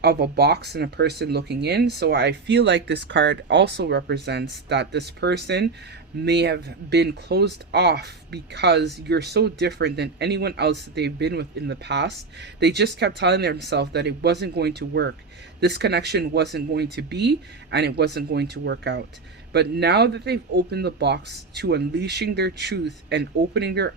of a box and a person looking in. So I feel like this card also represents that this person may have been closed off because you're so different than anyone else that they've been with in the past. They just kept telling themselves that it wasn't going to work. This connection wasn't going to be, and it wasn't going to work out. But now that they've opened the box to unleashing their truth and opening their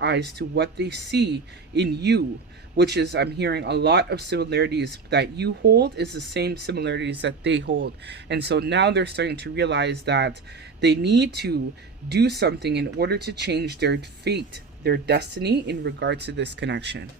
eyes to what they see in you, which is, I'm hearing a lot of similarities that you hold is the same similarities that they hold. And so now they're starting to realize that they need to do something in order to change their fate, their destiny in regards to this connection.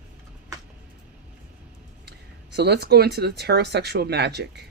So let's go into the tarot magic.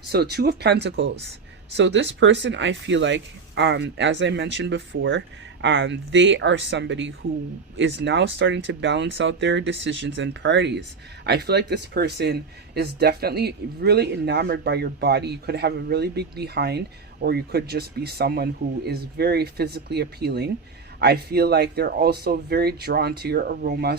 So 2 of Pentacles. So this person, I feel like, as I mentioned before, they are somebody who is now starting to balance out their decisions and priorities. I feel like this person is definitely really enamored by your body. You could have a really big behind, or you could just be someone who is very physically appealing. I feel like they're also very drawn to your aroma,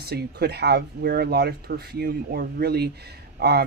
so you could wear a lot of perfume or really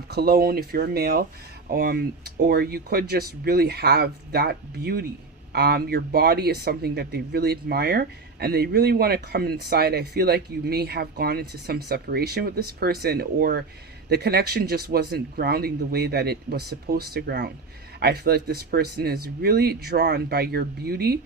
cologne if you're a male, or you could just really have that beauty. Your body is something that they really admire and they really want to come inside. I feel like you may have gone into some separation with this person, or the connection just wasn't grounding the way that it was supposed to ground. I feel like this person is really drawn by your beauty,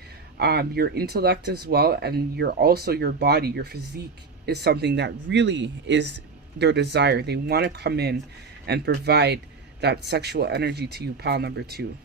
your intellect as well, and your body, your physique is something that really is their desire. They want to come in and provide that sexual energy to you, pile number 2.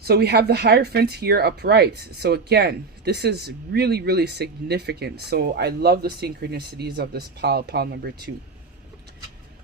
So we have the Hierophant here upright. So again, this is really, really significant. So I love the synchronicities of this pile number 2.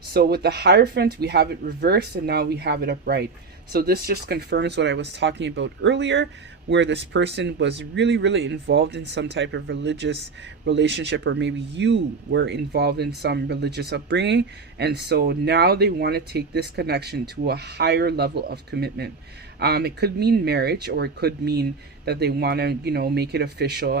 So with the Hierophant, we have it reversed and now we have it upright. So this just confirms what I was talking about earlier, where this person was really, really involved in some type of religious relationship, or maybe you were involved in some religious upbringing. And so now they want to take this connection to a higher level of commitment. It could mean marriage, or it could mean that they want to, make it official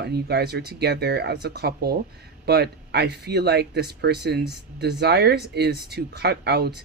and you guys are together as a couple. But I feel like this person's desires is to cut out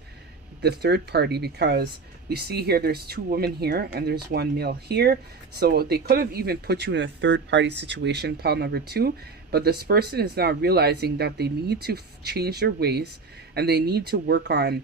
the third party, because we see here there's two women here and there's one male here. So they could have even put you in a third party situation, pile number 2. But this person is now realizing that they need to change their ways, and they need to work on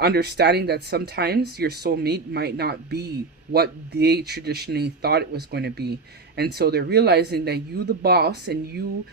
understanding that sometimes your soulmate might not be what they traditionally thought it was going to be. And so they're realizing that you, the boss, and you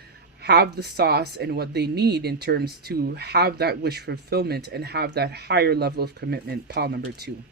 have the sauce and what they need in terms to have that wish fulfillment and have that higher level of commitment, pile number 2.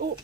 Oh.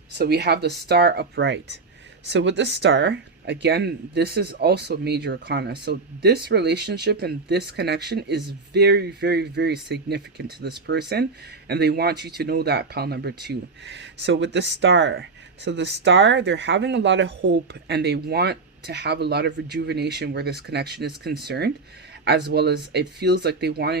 So we have the star upright. So with the star, again, this is also major arcana. So this relationship and this connection is very, very, very significant to this person, and they want you to know that, pile number 2. So with the star, they're having a lot of hope, and they want to have a lot of rejuvenation where this connection is concerned, as well as it feels like they want to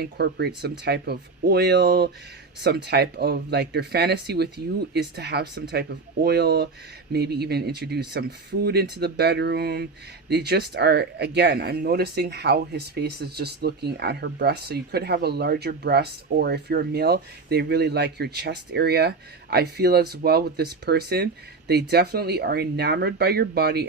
incorporate some type of oil, some type of, like, their fantasy with you is to have some type of oil, maybe even introduce some food into the bedroom. They just are, again, I'm noticing how his face is just looking at her breast. So you could have a larger breast, or if you're a male, they really like your chest area. I feel as well with this person, they definitely are enamored by your body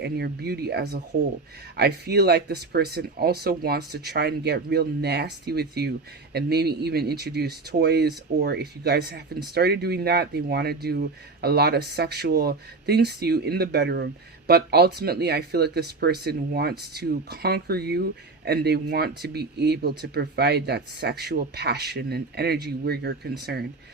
and your beauty as a whole. I feel like this person also wants to try and get real nasty with you, and maybe even introduce toys, or if you guys haven't started doing that, they want to do a lot of sexual things to you in the bedroom. But ultimately, I feel like this person wants to conquer you, and they want to be able to provide that sexual passion and energy where you're concerned.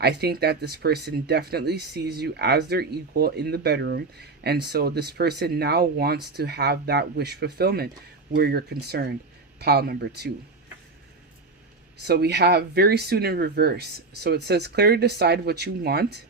I think that this person definitely sees you as their equal in the bedroom, and so this person now wants to have that wish fulfillment where you're concerned, pile number 2. So we have very soon in reverse. So it says clearly decide what you want,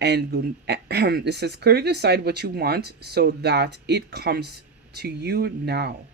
and it says clearly decide what you want so that it comes to you now.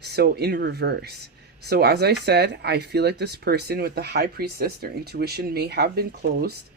So in reverse. So as I said, I feel like this person with the high priestess, their intuition may have been closed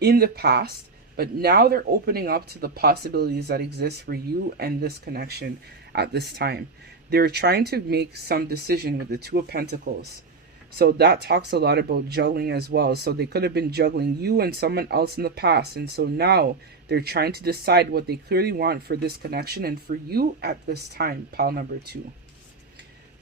in the past, but now they're opening up to the possibilities that exist for you and this connection at this time. They're trying to make some decision with the Two of Pentacles. So that talks a lot about juggling as well. So they could have been juggling you and someone else in the past. And so now they're trying to decide what they clearly want for this connection and for you at this time, pile number 2.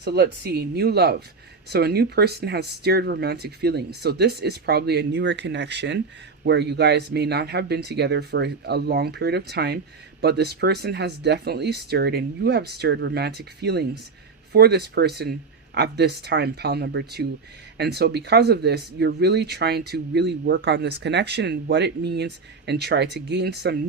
So let's see, new love. So a new person has stirred romantic feelings. So this is probably a newer connection where you guys may not have been together for a long period of time, but this person has definitely stirred, and you have stirred romantic feelings for this person at this time, pile number 2. And so because of this, you're really trying to really work on this connection and what it means, and try to gain some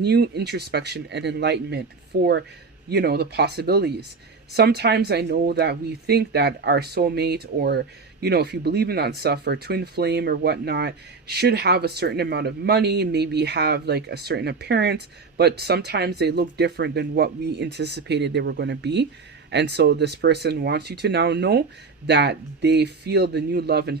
new introspection and enlightenment for, the possibilities. Sometimes I know that we think that our soulmate, or, if you believe in that stuff, or twin flame or whatnot, should have a certain amount of money, maybe have like a certain appearance, but sometimes they look different than what we anticipated they were going to be. And so this person wants you to now know that they feel the new love and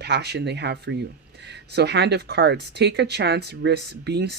passion they have for you. So Hand of Cards, take a chance, risk being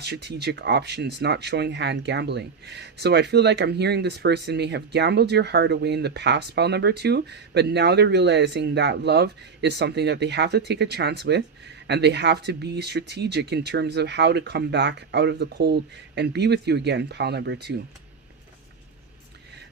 strategic options, not showing hand gambling. So I feel like I'm hearing this person may have gambled your heart away in the past, pile number 2, but now they're realizing that love is something that they have to take a chance with, and they have to be strategic in terms of how to come back out of the cold and be with you again, pile number 2.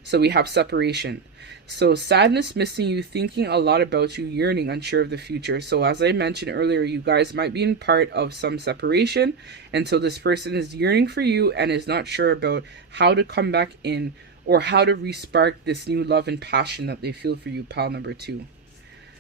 So we have separation. So sadness, missing you, thinking a lot about you, yearning, unsure of the future. So as I mentioned earlier, you guys might be in part of some separation. And so this person is yearning for you and is not sure about how to come back in, or how to respark this new love and passion that they feel for you, pile number 2.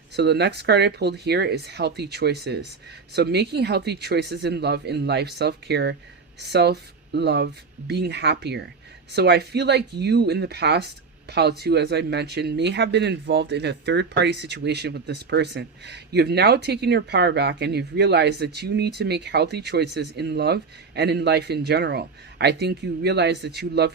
So the next card I pulled here is healthy choices. So making healthy choices in love, in life, self-care, self-love, being happier. So I feel like you in the past pile 2, as I mentioned, may have been involved in a third-party situation with this person. You have now taken your power back and you've realized that you need to make healthy choices in love and in life in general. I think you realize that you love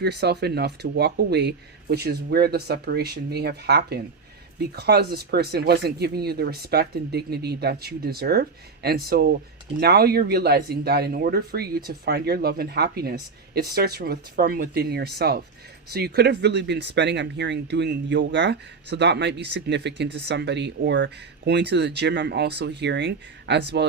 yourself enough to walk away, which is where the separation may have happened, because this person wasn't giving you the respect and dignity that you deserve. And so now you're realizing that in order for you to find your love and happiness, it starts from within yourself. So you could have really been spending, I'm hearing, doing yoga. So that might be significant to somebody, or going to the gym, I'm also hearing, as well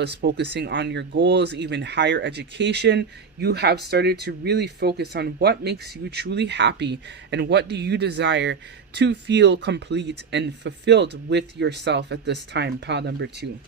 as focusing on your goals, even higher education. You have started to really focus on what makes you truly happy and what do you desire to feel complete and fulfilled with yourself at this time, pile number 2.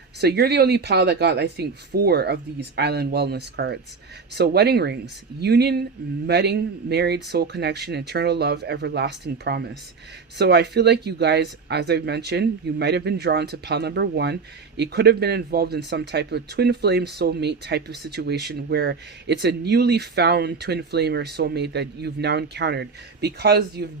So you're the only pile that got, I think, 4 of these Island Wellness cards. So wedding rings, union, wedding, married, soul connection, eternal love, everlasting promise. So I feel like you guys, as I've mentioned, you might have been drawn to pile number 1. It could have been involved in some type of twin flame soulmate type of situation where it's a newly found twin flame or soulmate that you've now encountered because you've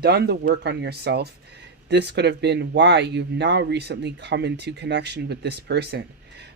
done the work on yourself. This could have been why you've now recently come into connection with this person.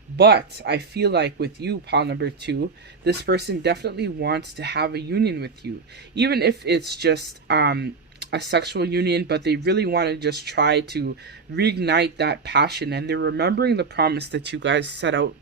But I feel like with you, pile number 2, this person definitely wants to have a union with you. Even if it's just a sexual union, but they really want to just try to reignite that passion. And they're remembering the promise that you guys set out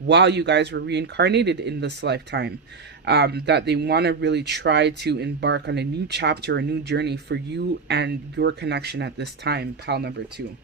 while you guys were reincarnated in this lifetime. That they want to really try to embark on a new chapter, a new journey for you and your connection at this time, pile number 2.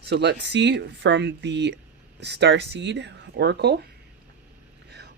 So let's see from the Starseed Oracle.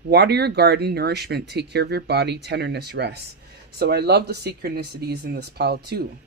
Water your garden, nourishment, take care of your body, tenderness, rest. So I love the synchronicities in this pile too.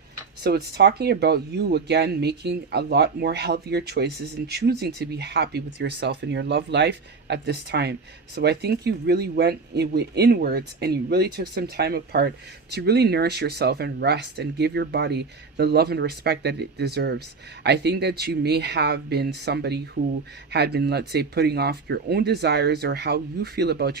So it's talking about you, again, making a lot more healthier choices and choosing to be happy with yourself and your love life at this time. So I think you really went inwards and you really took some time apart to really nourish yourself and rest and give your body the love and respect that it deserves. I think that you may have been somebody who had been, let's say, putting off your own desires or how you feel about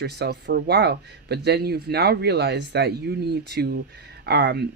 yourself for a while, but then you've now realized that you need to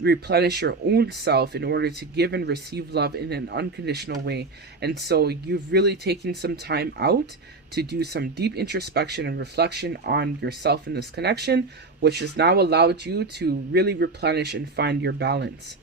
replenish your own self in order to give and receive love in an unconditional way. And so you've really taken some time out to do some deep introspection and reflection on yourself in this connection, which has now allowed you to really replenish and find your balance.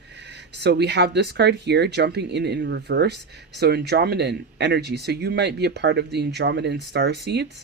So we have this card here, jumping in reverse. So Andromedan energy. So you might be a part of the Andromedan starseeds.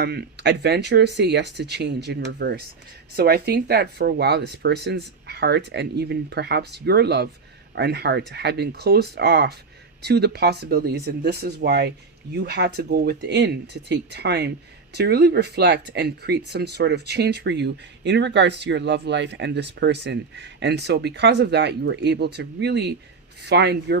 Adventure, say yes to change in reverse. So I think that for a while this person's heart and even perhaps your love and heart had been closed off to the possibilities, and this is why you had to go within to take time to really reflect and create some sort of change for you in regards to your love life and this person. And so because of that, you were able to really find your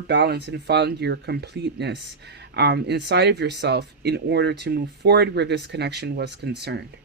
balance and find your completeness inside of yourself in order to move forward where this connection was concerned.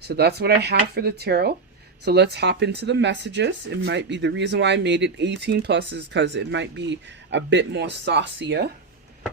So that's what I have for the tarot. So let's hop into the messages. It might be the reason why I made it 18 plus is because it might be a bit more saucier.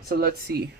So let's see.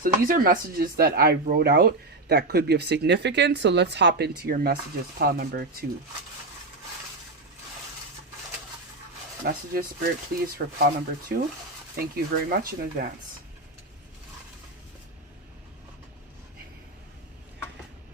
So these are messages that I wrote out that could be of significance. So let's hop into your messages, pile number 2. Messages, Spirit, please, for pile number 2. Thank you very much in advance.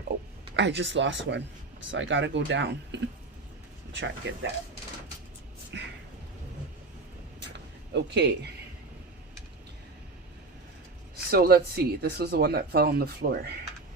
Oh, I just lost one, so I gotta go down. Try to get that. Okay. So let's see. This was the one that fell on the floor.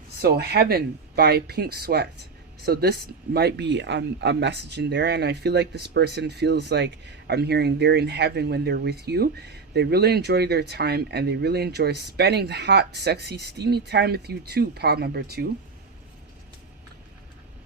So Heaven by Pink Sweat. So this might be a message in there, and I feel like this person feels like I'm hearing they're in heaven when they're with you. They really enjoy their time, and they really enjoy spending hot, sexy, steamy time with you too, pile number 2.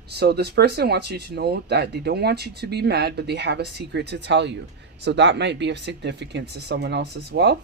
So this person wants you to know that they don't want you to be mad, but they have a secret to tell you. So that might be of significance to someone else as well.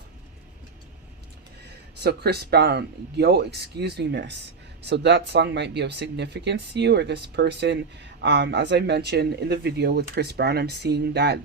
So Chris Brown, yo, excuse me, miss. So that song might be of significance to you, or this person, as I mentioned in the video with Chris Brown, I'm seeing that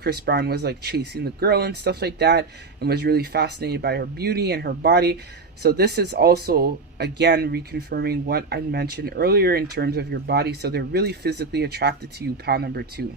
Chris Brown was like chasing the girl and stuff like that, and was really fascinated by her beauty and her body. So this is also, again, reconfirming what I mentioned earlier in terms of your body. So they're really physically attracted to you, pile number 2.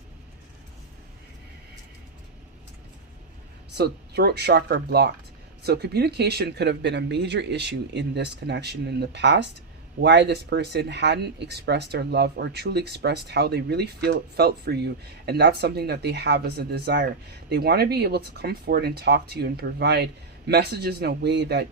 So throat chakra blocked. So communication could have been a major issue in this connection in the past. Why this person hadn't expressed their love or truly expressed how they really felt for you. And that's something that they have as a desire. They want to be able to come forward and talk to you and provide messages in a way that,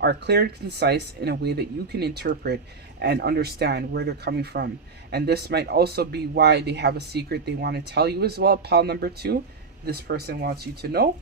are clear and concise, in a way that you can interpret and understand where they're coming from. And this might also be why they have a secret they want to tell you as well. Pile number 2, this person wants you to know.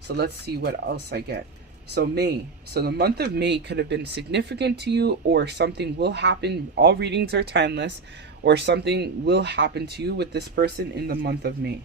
So let's see what else I get. So May. So the month of May could have been significant to you, or something will happen. All readings are timeless, or something will happen to you with this person in the month of May.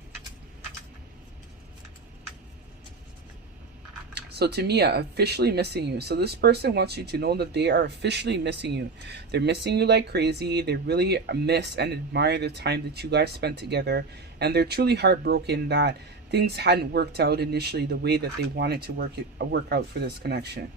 So Tamia, officially missing you. So this person wants you to know that they are officially missing you. They're missing you like crazy. They really miss and admire the time that you guys spent together. And they're truly heartbroken that things hadn't worked out initially the way that they wanted to work out for this connection.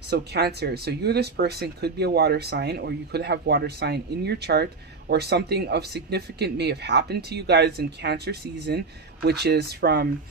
So Cancer. So you or this person could be a water sign, or you could have water sign in your chart, or something of significant may have happened to you guys in Cancer season, which is from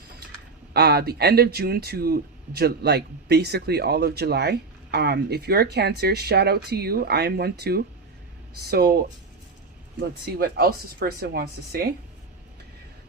the end of June to basically all of July. If you're a Cancer, shout out to you. I am one too. So let's see what else this person wants to say.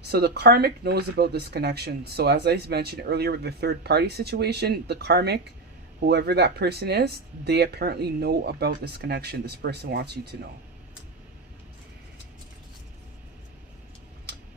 So the karmic knows about this connection. So as I mentioned earlier with the third party situation, the karmic, whoever that person is, they apparently know about this connection. This person wants you to know.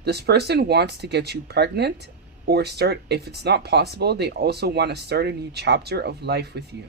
This person wants to get you pregnant, or start, if it's not possible, they also want to start a new chapter of life with you.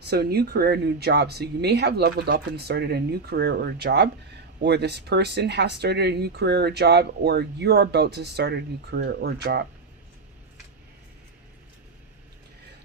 So new career, new job. So you may have leveled up and started a new career or job, or this person has started a new career or job, or you're about to start a new career or job.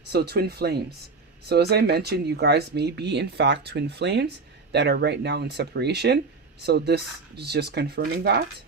So twin flames. So as I mentioned, you guys may be in fact twin flames that are right now in separation. So this is just confirming that.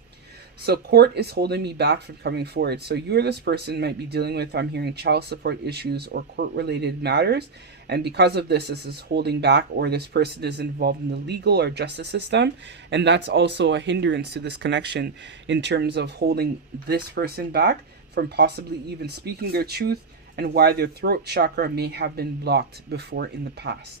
So court is holding me back from coming forward. So you or this person might be dealing with, I'm hearing, child support issues or court-related matters. And because of this is holding back, or this person is involved in the legal or justice system. And that's also a hindrance to this connection in terms of holding this person back from possibly even speaking their truth, and why their throat chakra may have been blocked before in the past.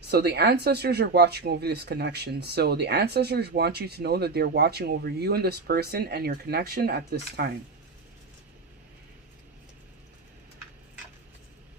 So the ancestors are watching over this connection. So the ancestors want you to know that they're watching over you and this person and your connection at this time.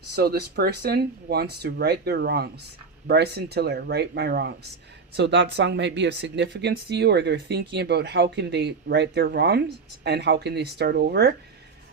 So this person wants to right their wrongs. Bryson Tiller, right my wrongs. So that song might be of significance to you, or they're thinking about how can they right their wrongs and how can they start over.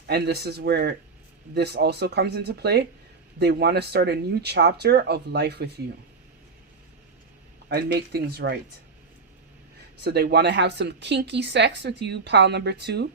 And this is where this also comes into play. They want to start a new chapter of life with you and make things right. So they want to have some kinky sex with you, pile number 2.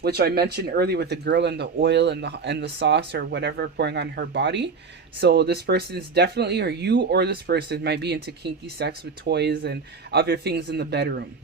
Which I mentioned earlier with the girl and the oil and the sauce or whatever pouring on her body. So this person is definitely, or you or this person might be into kinky sex with toys and other things in the bedroom.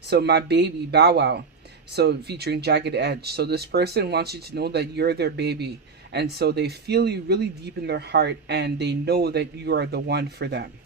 So my baby, Bow Wow. So featuring Jagged Edge. So this person wants you to know that you're their baby. And so they feel you really deep in their heart, and they know that you are the one for them.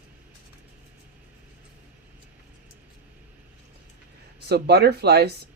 So Butterflies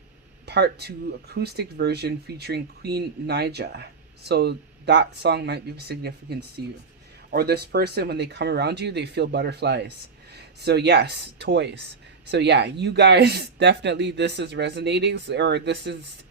Part 2 acoustic version featuring Queen Naija. So that song might be of significance to you. Or this person, when they come around you, they feel butterflies. So yes, toys. So yeah, you guys, definitely this is resonating, or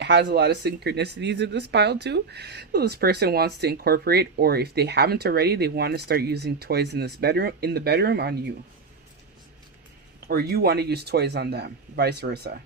has a lot of synchronicities in this pile too. So this person wants to incorporate, or if they haven't already, they want to start using toys in the bedroom on you. Or you want to use toys on them, vice versa.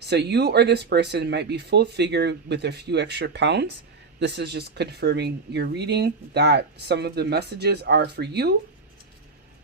So you or this person might be full figure with a few extra pounds. This is just confirming your reading that some of the messages are for you.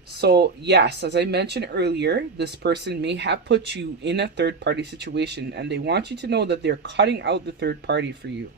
So, yes, as I mentioned earlier, this person may have put you in a third party situation and they want you to know that they're cutting out the third party for you.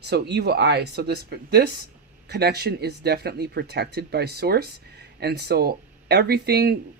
So, evil eye. So, this connection is definitely protected by source. And so, everything,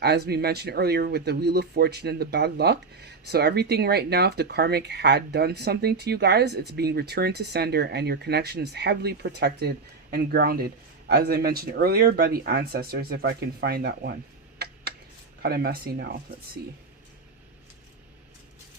as we mentioned earlier with the Wheel of Fortune and the bad luck, so everything right now, if the karmic had done something to you guys, it's being returned to sender and your connection is heavily protected and grounded, as I mentioned earlier, by the ancestors. If I can find that one. Kind of messy now. Let's see.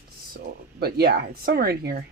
So, but yeah, it's somewhere in here.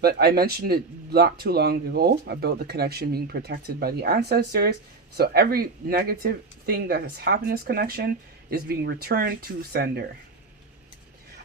But I mentioned it not too long ago about the connection being protected by the ancestors. So every negative thing that has happened in this connection is being returned to sender.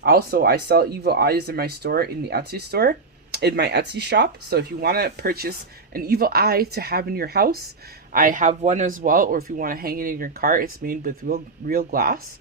Also, I sell evil eyes in my store, in the Etsy store, in my Etsy shop. So if you want to purchase an evil eye to have in your house, I have one as well. Or if you want to hang it in your car, it's made with real glass.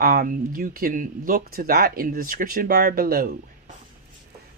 You can look to that in the description bar below.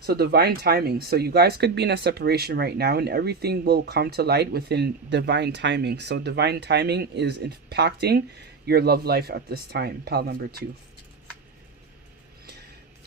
So divine timing. So you guys could be in a separation right now and everything will come to light within divine timing. So divine timing is impacting your love life at this time, pile number 2.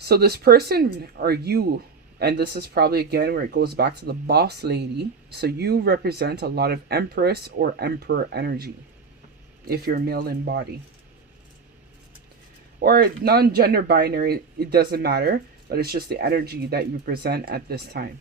So this person, or you, and this is probably again where it goes back to the boss lady. So you represent a lot of empress or emperor energy if you're male in body. Or non-gender binary, it doesn't matter, but it's just the energy that you present at this time.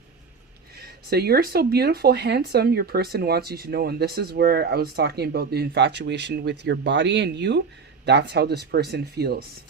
So you're so beautiful, handsome, your person wants you to know. And this is where I was talking about the infatuation with your body and you. That's how this person feels.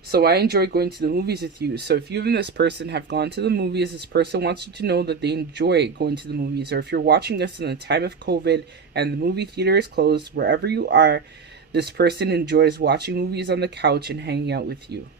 So I enjoy going to the movies with you. So if you and this person have gone to the movies, this person wants you to know that they enjoy going to the movies. Or if you're watching this in the time of COVID and the movie theater is closed, wherever you are, this person enjoys watching movies on the couch and hanging out with you.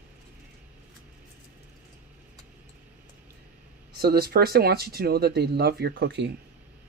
So this person wants you to know that they love your cooking.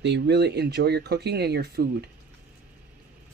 They really enjoy your cooking and your food.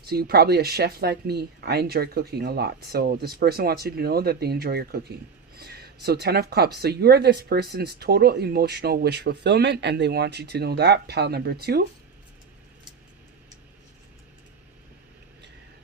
So you're probably a chef like me. I enjoy cooking a lot. So this person wants you to know that they enjoy your cooking. So 10 of Cups. So you are this person's total emotional wish fulfillment. And they want you to know that. Pile number 2.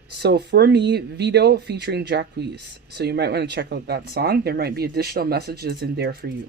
So for me, Vito featuring Jacquees. So you might want to check out that song. There might be additional messages in there for you.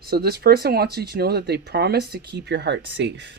So this person wants you to know that they promise to keep your heart safe.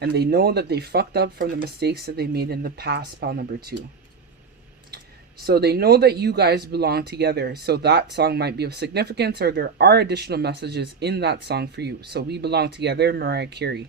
And they know that they fucked up from the mistakes that they made in the past, pile number 2. So they know that you guys belong together. So that song might be of significance, or there are additional messages in that song for you. So We Belong Together, Mariah Carey.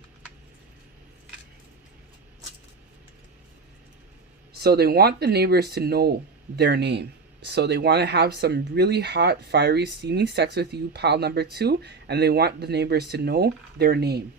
So they want the neighbors to know their name. So they want to have some really hot, fiery, steamy sex with you, pile number 2. And they want the neighbors to know their name.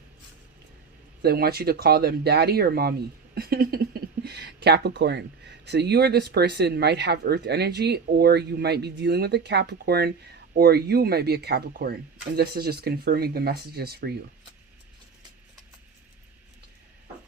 They want you to call them daddy or mommy. Capricorn. So you or this person might have earth energy, or you might be dealing with a Capricorn, or you might be a Capricorn. And this is just confirming the messages for you.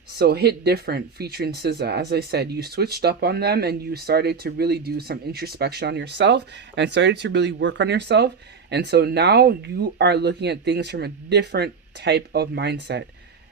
So Hit Different featuring SZA. As I said, you switched up on them and you started to really do some introspection on yourself and started to really work on yourself. And so now you are looking at things from a different type of mindset.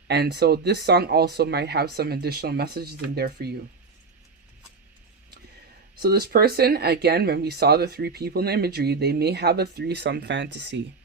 And so this song also might have some additional messages in there for you. So this person, again, when we saw the 3 people in the imagery, they may have a threesome fantasy.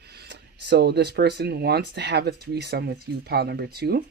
So this person wants to have a threesome with you, pile number 2.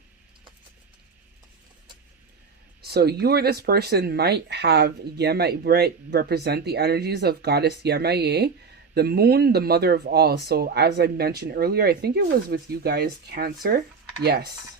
So you or this person might have Yemaya, represent the energies of goddess Yemaya, the moon, the mother of all. So as I mentioned earlier, I think it was with you guys, Cancer. Yes.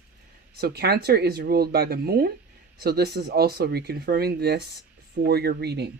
So Cancer is ruled by the moon. So this is also reconfirming this for your reading.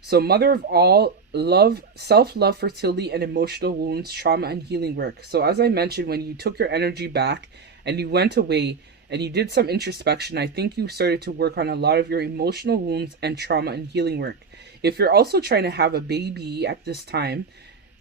So mother of all, love, self-love, fertility, and emotional wounds, trauma, and healing work. So as I mentioned, when you took your energy back and you went away and you did some introspection, I think you started to work on a lot of your emotional wounds and trauma and healing work. If you're also trying to have a baby at this time,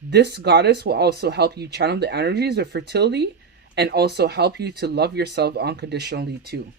this goddess will also help you channel the energies of fertility and also help you to love yourself unconditionally too.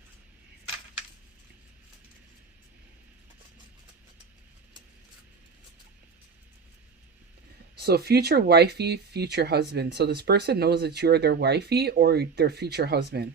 So future wifey, future husband. So this person knows that you're their wifey or their future husband.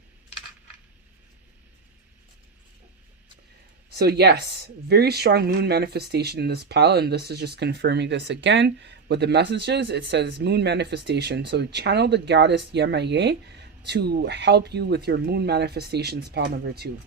So yes, very strong moon manifestation in this pile, and this is just confirming this again. With the messages, it says moon manifestation. So channel the goddess Yemaye to help you with your moon manifestations, pile number 2.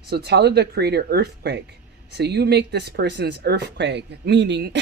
So Tyler the Creator, earthquake. So you make this person's earthquake, meaning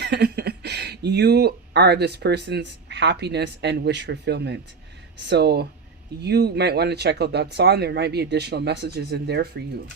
you are this person's happiness and wish fulfillment. So you might want to check out that song. There might be additional messages in there for you.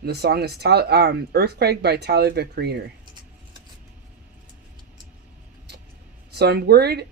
And the song is Earthquake by Tyler the Creator. So I'm worried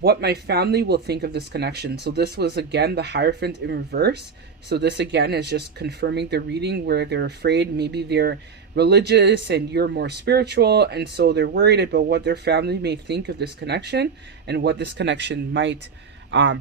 what my family will think of this connection. So this was again the Hierophant in reverse. So this again is just confirming the reading where they're afraid maybe they're religious and you're more spiritual, and so they're worried about what their family may think of this connection and what this connection might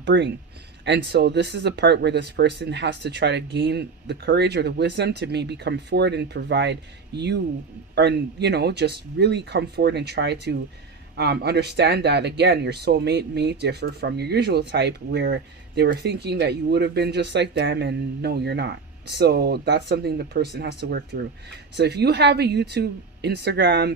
bring. And so this is the part where this person has to try to gain the courage or the wisdom to maybe come forward and provide you, and just really come forward and try to understand that again your soulmate may differ from your usual type, where they were thinking that you would have been just like them, and no, you're not. So that's something the person has to work through. So if you have a YouTube, Instagram,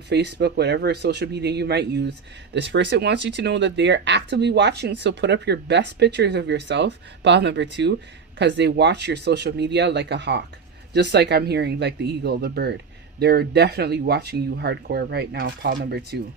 Facebook, whatever social media you might use, this person wants you to know that they are actively watching. So put up your best pictures of yourself, pile number 2, because they watch your social media like a hawk. Just like I'm hearing, like the eagle, the bird. They're definitely watching you hardcore right now, pile number 2.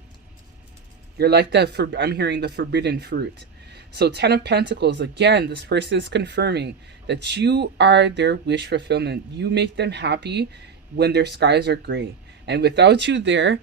You're like I'm hearing the forbidden fruit. So 10 of Pentacles, again, this person is confirming that you are their wish fulfillment. You make them happy when their skies are gray. And without you there,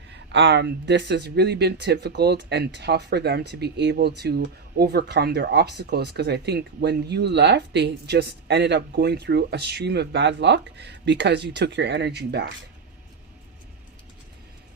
this has really been difficult and tough for them to be able to overcome their obstacles. Because I think when you left, they just ended up going through a stream of bad luck because you took your energy back.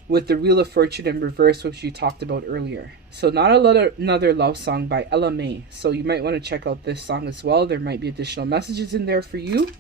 With the Wheel of Fortune in reverse, which you talked about earlier. So not another love song by Ella May. So you might want to check out this song as well. There might be additional messages in there for you.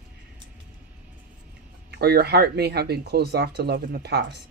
Or your heart may have been closed off to love in the past.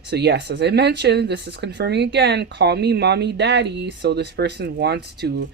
So yes, as I mentioned, this is confirming again, call me mommy, daddy. So this person wants to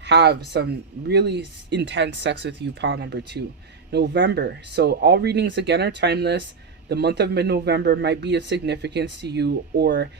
have some really intense sex with you, pile number 2. November. So all readings again are timeless. The month of mid-November might be of significance to you, or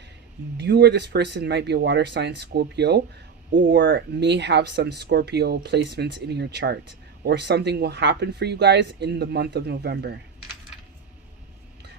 you or this person might be a water sign, Scorpio, or may have some Scorpio placements in your chart, or something will happen for you guys in the month of November.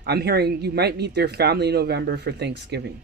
I'm hearing you might meet their family in November for Thanksgiving.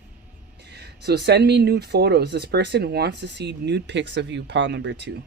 So send me nude photos. This person wants to see nude pics of you, pile number 2.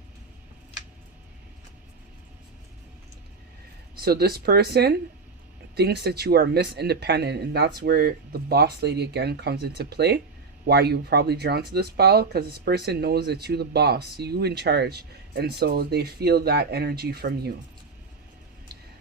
So this person thinks that you are Miss Independent, and that's where the boss lady again comes into play. Why you're probably drawn to this pile, because this person knows that you're the boss, you in charge, and so they feel that energy from you.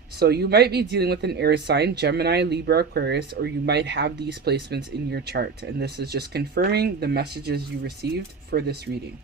So you might be dealing with an air sign, Gemini, Libra, Aquarius, or you might have these placements in your chart, and this is just confirming the messages you received for this reading.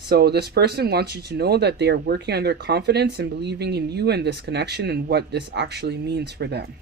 So this person wants you to know that they are working on their confidence and believing in you and this connection and what this actually means for them.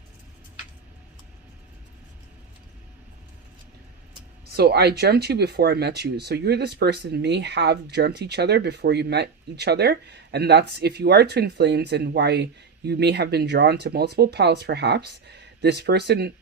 So I dreamt you before I met you. So you or this person may have dreamt each other before you met each other. And that's if you are twin flames and why you may have been drawn to multiple piles perhaps. This person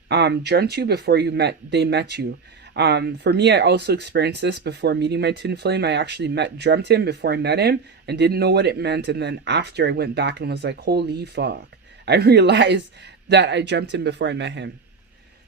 dreamt you before they met you. For me, I also experienced this before meeting my twin flame. I actually dreamt him before I met him and didn't know what it meant. And then after I went back and was like, holy fuck, I realized that I dreamt him before I met him.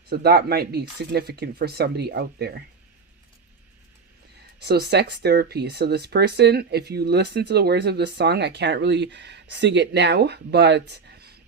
So that might be significant for somebody out there. So sex therapy. So this person, if you listen to the words of this song, I can't really sing it now, but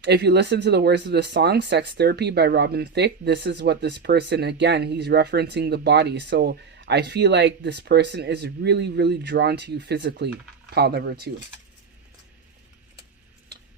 if you listen to the words of the song, Sex Therapy by Robin Thicke, this is what this person, again, he's referencing the body. So I feel like this person is really, really drawn to you physically, pile number 2.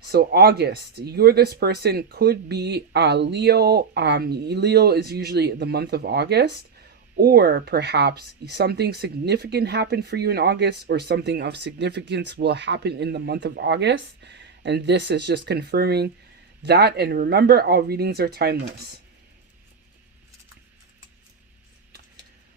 So August, you or this person could be Leo. Leo is usually the month of August. Or perhaps something significant happened for you in August, or something of significance will happen in the month of August. And this is just confirming That, and remember, all readings are timeless.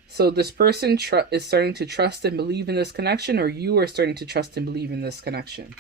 So this person is starting to trust and believe in this connection, or you are starting to trust and believe in this connection.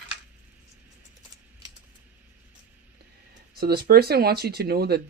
So this person wants you to know that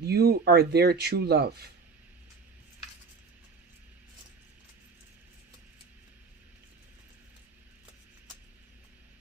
you are their true love.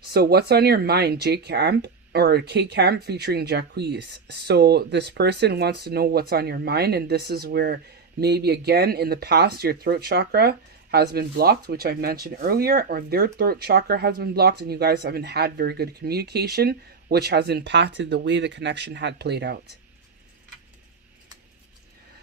So what's on your mind, J Camp or K Camp featuring Jacquees? So this person wants to know what's on your mind, and this is where maybe again in the past your throat chakra has been blocked, which I mentioned earlier, or their throat chakra has been blocked and you guys haven't had very good communication, which has impacted the way the connection had played out.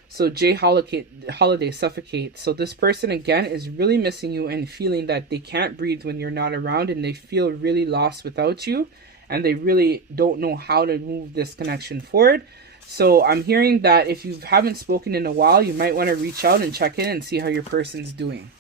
So J Holiday, Suffocate. So this person again is really missing you and feeling that they can't breathe when you're not around, and they feel really lost without you, and they really don't know how to move this connection forward. So I'm hearing that if you haven't spoken in a while, you might want to reach out and check in and see how your person's doing.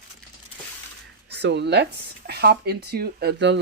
So let's hop into the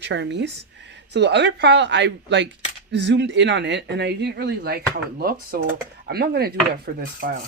Charmies. So the other pile, I zoomed in on it and I didn't really like how it looked, so I'm not going to do that for this pile.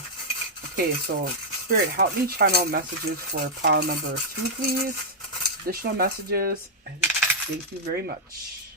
Okay, so Spirit, help me channel messages for pile number 2, please. Additional messages. Thank you very much.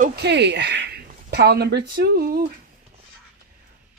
Okay, pile number 2.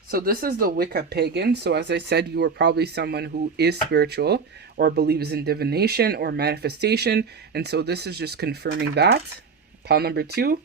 So this is the Wicca Pagan. So as I said, you are probably someone who is spiritual or believes in divination or manifestation. And so this is just confirming that. Pile number 2.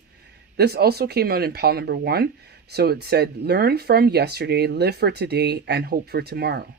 This also came out in pile number 1. So it said, learn from yesterday, live for today, and hope for tomorrow.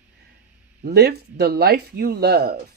Live the life you love.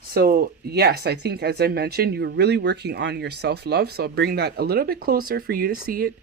So yes, I think as I mentioned, you're really working on your self-love. So I'll bring that a little bit closer for you to see it.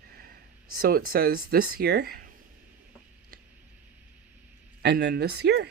So it says this here. And then this here.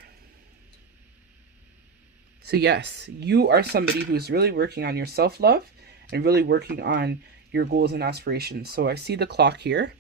So yes, you are somebody who's really working on your self-love and really working on your goals and aspirations. So I see the clock here.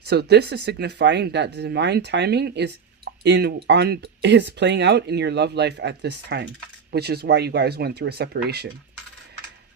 So this is signifying that the divine timing is playing out in your love life at this time, which is why you guys went through a separation.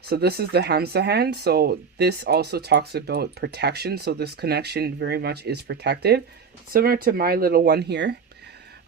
So this is the Hamsa hand. So this also talks about protection. So this connection very much is protected, similar to my little one here.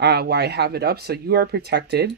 Why I have it up. So you are protected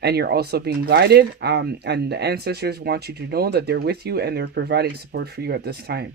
and you're also being guided, and the ancestors want you to know that they're with you and they're providing support for you at this time.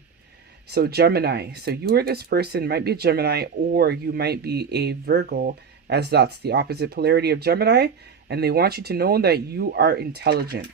So Gemini, so you or this person might be a Gemini, or you might be a Virgo, as that's the opposite polarity of Gemini, and they want you to know that you are intelligent.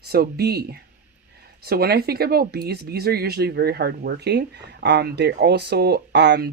So B. So when I think about bees are usually very hardworking. They also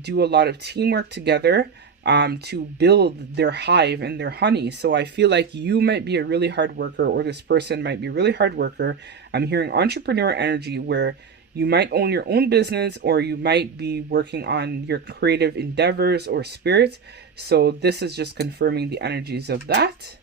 do a lot of teamwork together to build their hive and their honey. So I feel like you might be a really hard worker, or this person might be a really hard worker. I'm hearing entrepreneur energy where you might own your own business, or you might be working on your creative endeavors or spirits. So this is just confirming the energies of that.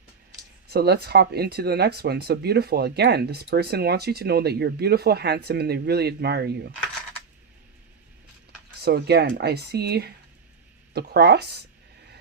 So let's hop into the next one. So beautiful. Again, this person wants you to know that you're beautiful, handsome, and they really admire you. So again, I see the cross.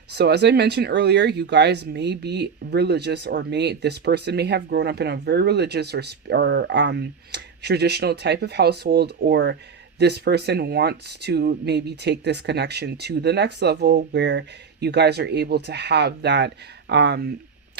So as I mentioned earlier, you guys may be religious, or this person may have grown up in a very religious or traditional type of household, or this person wants to maybe take this connection to the next level where you guys are able to have that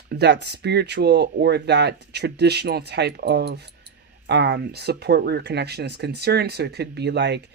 that spiritual or that traditional type of support where your connection is concerned. So it could be like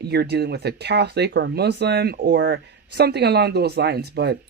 you're dealing with a Catholic or a Muslim or something along those lines, but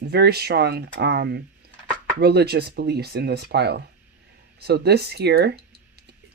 very strong religious beliefs in this pile. So this here,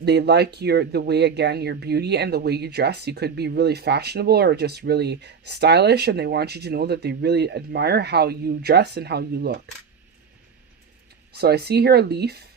they like the way, again, your beauty and the way you dress. You could be really fashionable or just really stylish, and they want you to know that they really admire how you dress and how you look. So I see here a leaf.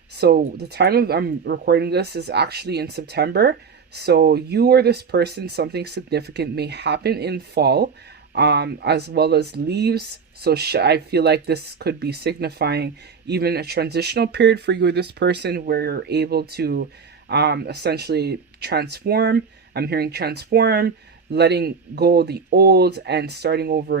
So the time of I'm recording this is actually in September. So you or this person, something significant may happen in fall, as well as leaves. So I feel like this could be signifying even a transitional period for you or this person where you're able to essentially transform. I'm hearing transform, letting go of the old and starting over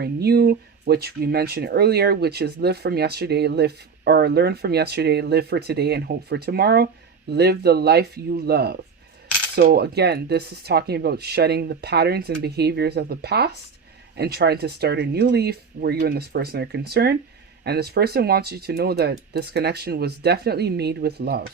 anew, which we mentioned earlier, which is live from yesterday, live or learn from yesterday, live for today, and hope for tomorrow. Live the life you love. So again, this is talking about shedding the patterns and behaviors of the past and trying to start a new leaf where you and this person are concerned. And this person wants you to know that this connection was definitely made with love.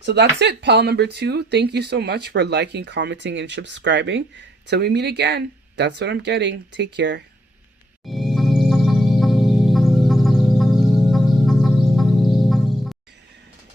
So that's it, pile number 2. Thank you so much for liking, commenting, and subscribing. Till we meet again, that's what I'm getting. Take care.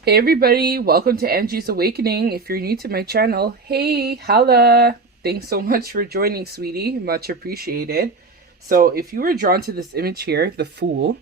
Hey everybody, welcome to Angie's Awakening. If you're new to my channel, hey, holla. Thanks so much for joining, sweetie. Much appreciated. So if you were drawn to this image here, the Fool,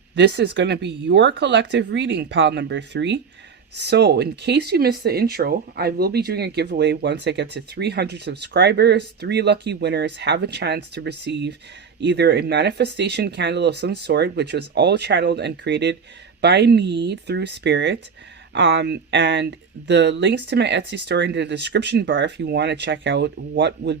this is going to be your collective reading, pile number 3. So in case you missed the intro, I will be doing a giveaway once I get to 300 subscribers. 3 lucky winners have a chance to receive either a manifestation candle of some sort, which was all channeled and created by me through spirit, and the links to my Etsy store in the description bar if you want to check out what would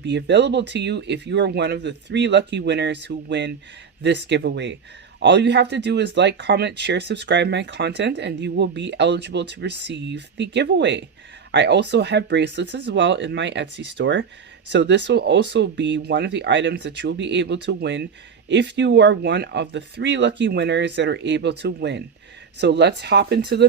be available to you if you are one of the 3 lucky winners who win this giveaway. All you have to do is like, comment, share, subscribe my content, and you will be eligible to receive the giveaway. I also have bracelets as well in my Etsy store, so this will also be one of the items that you'll be able to win if you are one of the 3 lucky winners that are able to win. So let's hop into the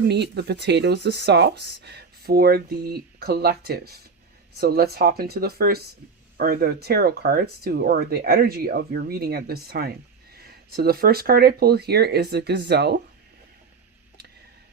meat, the potatoes, the sauce for the collective. So let's hop into the first, or the tarot cards or the energy of your reading at this time. So the first card I pulled here is the Gazelle.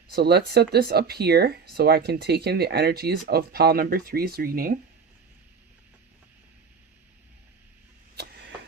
So let's set this up here so I can take in the energies of pile number 3's reading.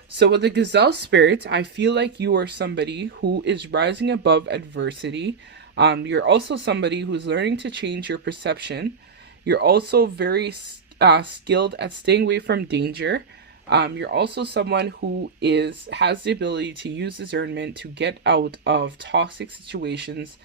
So with the Gazelle spirit, I feel like you are somebody who is rising above adversity. You're also somebody who's learning to change your perception. You're also very skilled at staying away from danger. You're also someone who has the ability to use discernment to get out of toxic situations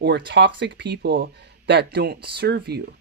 or toxic people that don't serve you.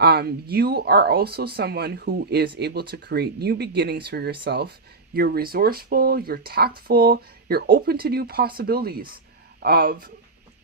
You are also someone who is able to create new beginnings for yourself. You're resourceful, you're tactful, you're open to new possibilities of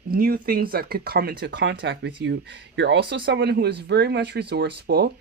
new things that could come into contact with you. You're also someone who is very much resourceful.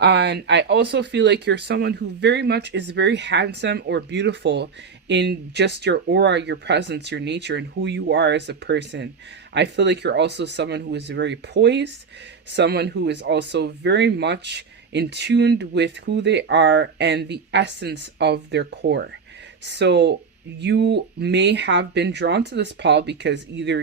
And I also feel like you're someone who very much is very handsome or beautiful in just your aura, your presence, your nature, and who you are as a person. I feel like you're also someone who is very poised, someone who is also very much in tuned with who they are and the essence of their core. So you may have been drawn to this pile because either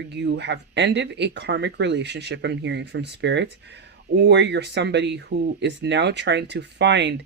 you have ended a karmic relationship, I'm hearing from spirit, or you're somebody who is now trying to find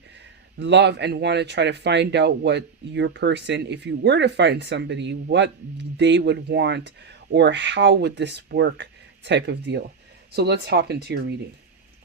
love and want to try to find out what your person, if you were to find somebody, what they would want or how would this work type of deal. So let's hop into your reading.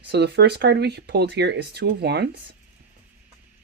So the first card we pulled here is 2 of Wands,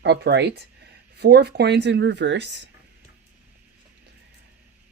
upright, 4 of Coins in reverse,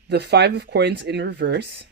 the 5 of Coins in reverse,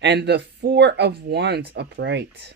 and the 4 of Wands upright.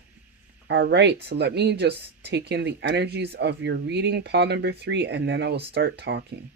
All right, so let me just take in the energies of your reading, pile number 3, and then I will start talking.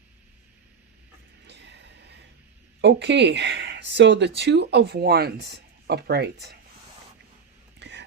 Okay, so the 2 of Wands upright.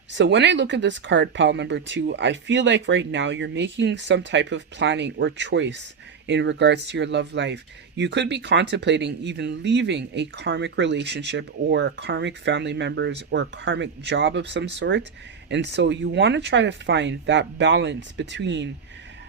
So when I look at this card, pile number 2, I feel like right now you're making some type of planning or choice in regards to your love life. You could be contemplating even leaving a karmic relationship or karmic family members or a karmic job of some sort. And so you want to try to find that balance between,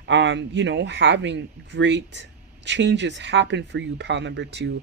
having great changes happen for you, pile number 2.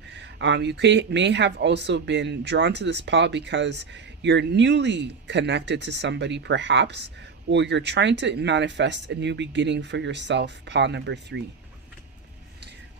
You may have also been drawn to this pile because you're newly connected to somebody perhaps, or you're trying to manifest a new beginning for yourself, pile number 3.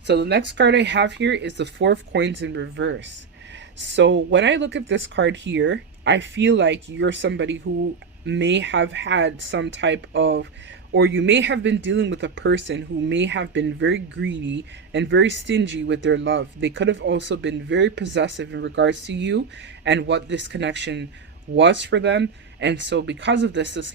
So the next card I have here is the 4 of Coins in reverse. So when I look at this card here, I feel like you're somebody who may have had some type of, or you may have been dealing with a person who may have been very greedy and very stingy with their love. They could have also been very possessive in regards to you and what this connection was for them. And so because of this, this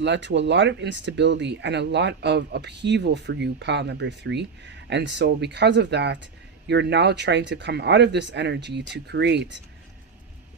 led to a lot of instability and a lot of upheaval for you, pile number 3. And so because of that, you're now trying to come out of this energy to create.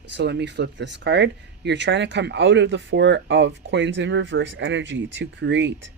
So let me flip this card. You're trying to come out of the Four of Coins in reverse energy to create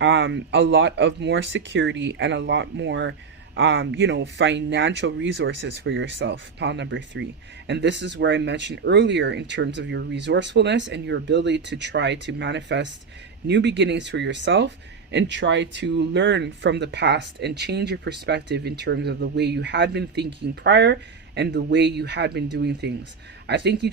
a lot of more security and a lot more financial resources for yourself, pile number 3. And this is where I mentioned earlier in terms of your resourcefulness and your ability to try to manifest new beginnings for yourself and try to learn from the past and change your perspective in terms of the way you had been thinking prior and the way you had been doing things. I think you're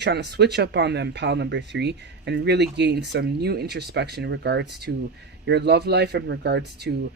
trying to switch up on them, pile number 3, and really gain some new introspection in regards to your love life, in regards to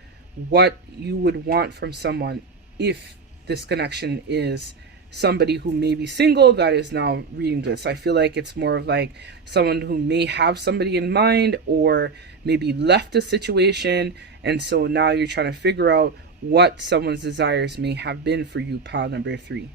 what you would want from someone if this connection is somebody who may be single that is now reading this. I feel like it's more of like someone who may have somebody in mind or maybe left a situation, and so now you're trying to figure out what someone's desires may have been for you, pile number 3.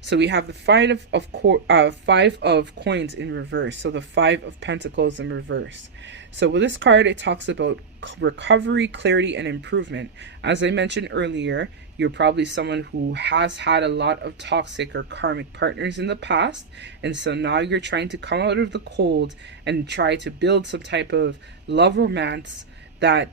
So we have the Five of Coins in reverse. So the Five of Pentacles in reverse. So with this card, it talks about recovery, clarity, and improvement. As I mentioned earlier, you're probably someone who has had a lot of toxic or karmic partners in the past. And so now you're trying to come out of the cold and try to build some type of love romance that,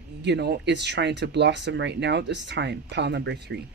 is trying to blossom right now at this time, pile number 3.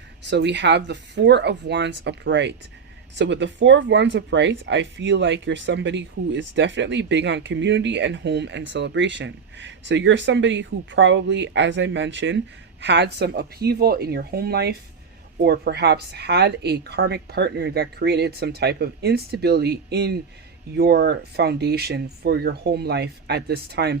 So we have the Four of Wands upright. So with the Four of Wands upright, I feel like you're somebody who is definitely big on community and home and celebration. So you're somebody who probably, as I mentioned, had some upheaval in your home life, or perhaps had a karmic partner that created some type of instability in your foundation for your home life at this time,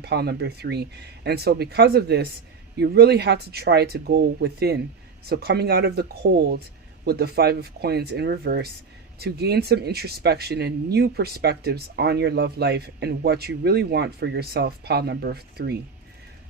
pile number 3. And so because of this, you really had to try to go within. So coming out of the cold with the Five of Coins in reverse to gain some introspection and new perspectives on your love life and what you really want for yourself, pile number 3.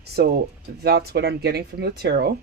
So that's what I'm getting from the tarot.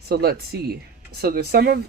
So let's see. So there's some of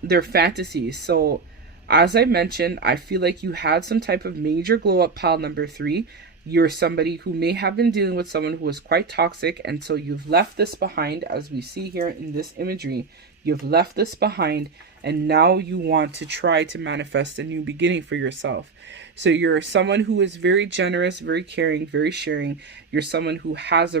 their fantasies. So as I mentioned, I feel like you had some type of major glow up, pile number 3. You're somebody who may have been dealing with someone who was quite toxic, and so you've left this behind, as we see here in this imagery. You've left this behind, and now you want to try to manifest a new beginning for yourself. So you're someone who is very generous, very caring, very sharing. You're someone who has a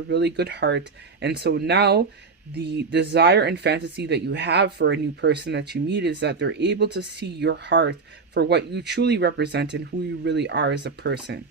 really good heart, and so now the desire and fantasy that you have for a new person that you meet is that they're able to see your heart for what you truly represent and who you really are as a person.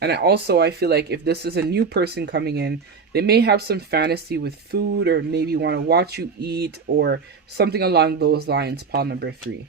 And I feel like if this is a new person coming in, they may have some fantasy with food, or maybe want to watch you eat, or something along those lines, pile number 3.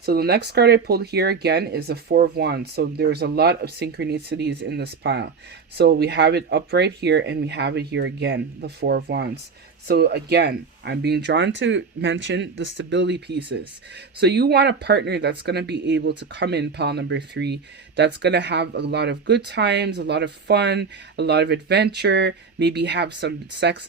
So the next card I pulled here again is the Four of Wands. So there's a lot of synchronicities in this pile. So we have it up right here, and we have it here again, the Four of Wands. So again, I'm being drawn to mention the stability pieces. So you want a partner that's going to be able to come in, pile number 3, that's going to have a lot of good times, a lot of fun, a lot of adventure, maybe have some sex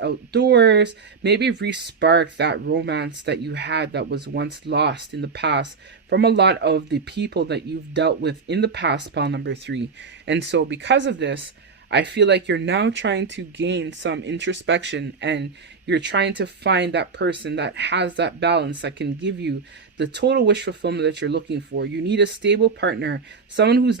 outdoors, maybe re-spark that romance that you had that was once lost in the past from a lot of the people that you've dealt with in the past, pile number 3. And so because of this, I feel like you're now trying to gain some introspection, and you're trying to find that person that has that balance that can give you the total wish fulfillment that you're looking for. You need a stable partner, someone who's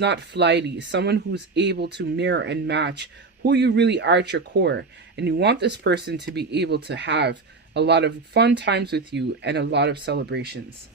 not flighty, someone who's able to mirror and match who you really are at your core. And you want this person to be able to have a lot of fun times with you and a lot of celebrations.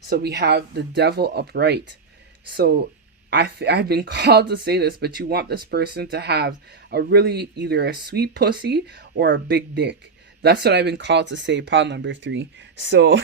So we have the Devil upright. So I've been called to say this, but you want this person to have a really either a sweet pussy or a big dick. That's what I've been called to say, pile number 3. So,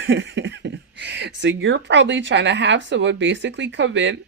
so you're probably trying to have someone basically come in,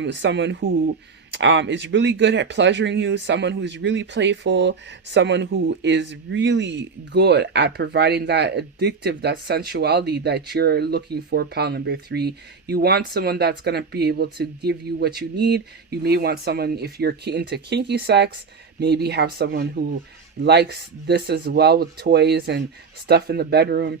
someone who is really good at pleasuring you, someone who's really playful, someone who is really good at providing that addictive, that sensuality that you're looking for, pile number 3. You want someone that's going to be able to give you what you need. You may want someone, if you're into kinky sex, maybe have someone who likes this as well with toys and stuff in the bedroom.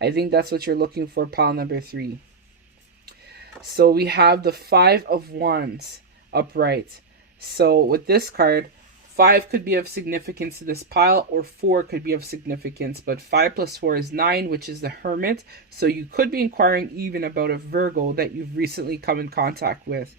I think that's what you're looking for, pile number 3. So we have the Five of Wands upright. So with this card, 5 could be of significance to this pile, or 4 could be of significance. But 5 plus 4 is 9, which is the Hermit. So you could be inquiring even about a Virgo that you've recently come in contact with.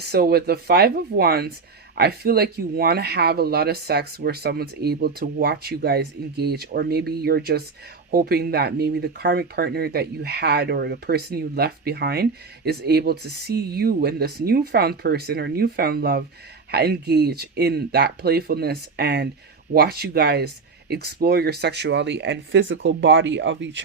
So with the 5 of Wands, I feel like you want to have a lot of sex where someone's able to watch you guys engage, or maybe you're just hoping that maybe the karmic partner that you had or the person you left behind is able to see you and this newfound person or newfound love engage in that playfulness and watch you guys explore your sexuality and physical body of each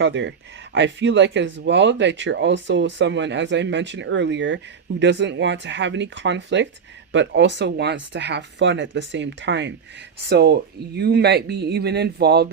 other. I feel like as well that you're also someone, as I mentioned earlier, who doesn't want to have any conflict, but also wants to have fun at the same time. So you might be even involved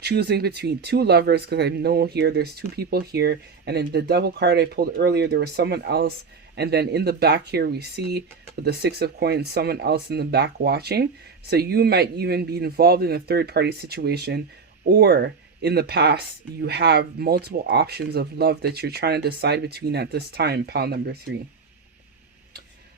choosing between two lovers, because I know here there's two people here, and in the Devil card I pulled earlier there was someone else, and then in the back here we see with the 6 of coins someone else in the back watching. So you might even be involved in a third party situation, or in the past you have multiple options of love that you're trying to decide between at this time, pile number 3.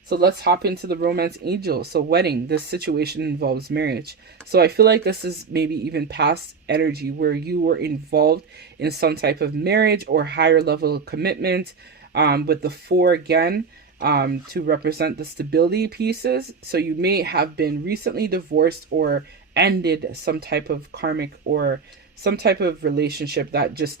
So let's hop into the romance angel. So wedding, this situation involves marriage. So I feel like this is maybe even past energy where you were involved in some type of marriage or higher level of commitment, with the 4 again, to represent the stability pieces. So you may have been recently divorced or ended some type of karmic or some type of relationship that just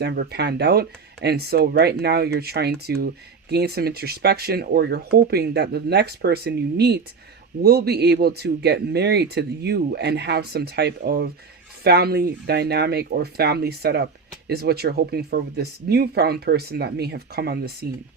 never panned out. And so right now you're trying to gain some introspection, or you're hoping that the next person you meet will be able to get married to you and have some type of family dynamic or family setup is what you're hoping for with this newfound person that may have come on the scene.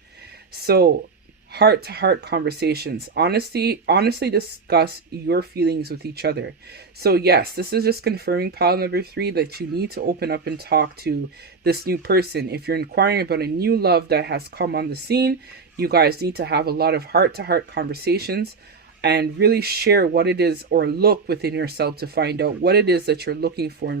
So heart-to-heart conversations, honestly discuss your feelings with each other. So yes, this is just confirming, pile number 3, that you need to open up and talk to this new person. If you're inquiring about a new love that has come on the scene, you guys need to have a lot of heart-to-heart conversations and really share what it is, or look within yourself to find out what it is that you're looking for in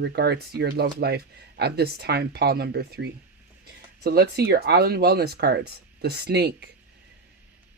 regards to your love life at this time, pile number 3. So let's see your island wellness cards. The snake.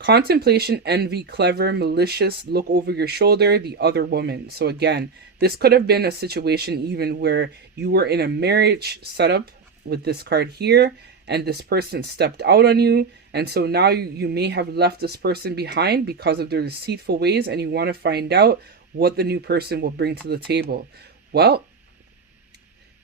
Contemplation, envy, clever, malicious, look over your shoulder, the other woman. So again, this could have been a situation even where you were in a marriage setup with this card here, and this person stepped out on you, and so now you may have left this person behind because of their deceitful ways, and you want to find out what the new person will bring to the table. Well,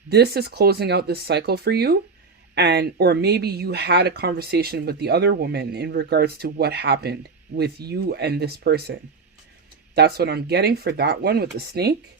this is closing out this cycle for you. Or maybe you had a conversation with the other woman in regards to what happened with you and this person. That's what I'm getting for that one with the snake.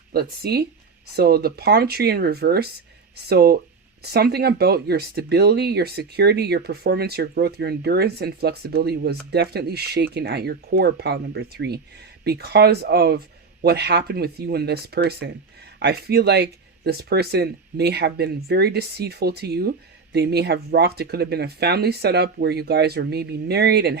Let's see. So the palm tree in reverse. So something about your stability, your security, your performance, your growth, your endurance, and flexibility was definitely shaken at your core, pile number 3, because of what happened with you and this person. I feel like this person may have been very deceitful to you. They may have rocked. It could have been a family setup where you guys are maybe married and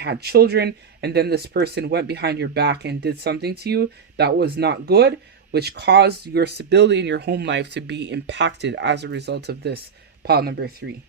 had children, and then this person went behind your back and did something to you that was not good, which caused your stability in your home life to be impacted as a result of this, pile number 3.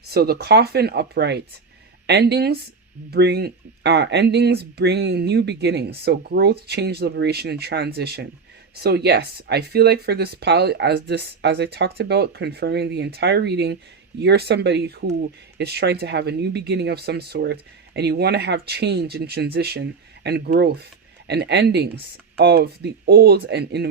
So the coffin upright. Endings bring new beginnings. So growth, change, liberation, and transition. So yes, I feel like for this pile, as I talked about, confirming the entire reading, you're somebody who is trying to have a new beginning of some sort, and you want to have change and transition and growth and endings of the old and in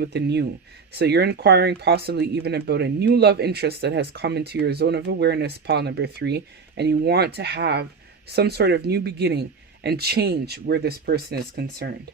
with the new. So you're inquiring possibly even about a new love interest that has come into your zone of awareness, pile number 3, and you want to have some sort of new beginning and change where this person is concerned.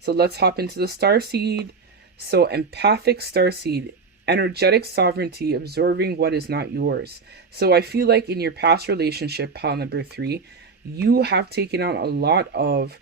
So let's hop into the starseed. So empathic starseed, energetic sovereignty, absorbing what is not yours. So I feel like in your past relationship, pile number 3, you have taken on a lot of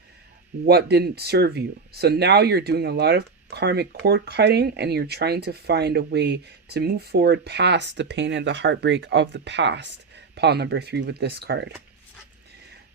what didn't serve you. So now you're doing a lot of karmic cord cutting, and you're trying to find a way to move forward past the pain and the heartbreak of the past, pile number 3 with this card.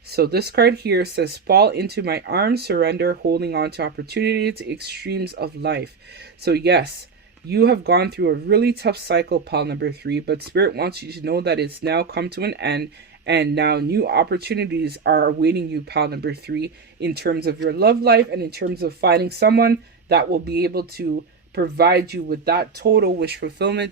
So this card here says, fall into my arms, surrender, holding on to opportunity to extremes of life. So yes, you have gone through a really tough cycle, pile number 3, but Spirit wants you to know that it's now come to an end, And now new opportunities are awaiting you, pile number 3, in terms of your love life and in terms of finding someone that will be able to provide you with that total wish fulfillment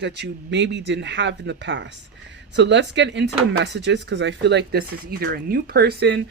that you maybe didn't have in the past. So let's get into the messages, because I feel like this is either a new person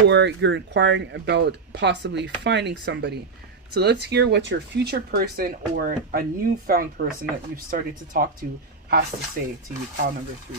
or you're inquiring about possibly finding somebody. So let's hear what your future person or a newfound person that you've started to talk to has to say to you, pile number 3.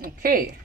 Okay,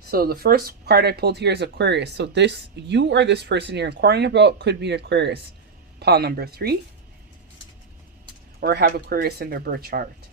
so the first card I pulled here is Aquarius. So this, you or this person you're inquiring about could be an Aquarius, pile number 3, or have Aquarius in their birth chart.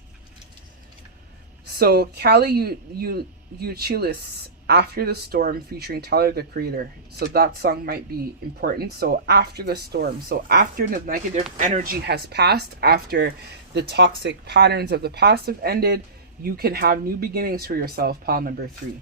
So Kali Uchillis, After the Storm, featuring Tyler the Creator. So that song might be important. So after the storm, so after the negative energy has passed, after the toxic patterns of the past have ended, you can have new beginnings for yourself, pile number 3.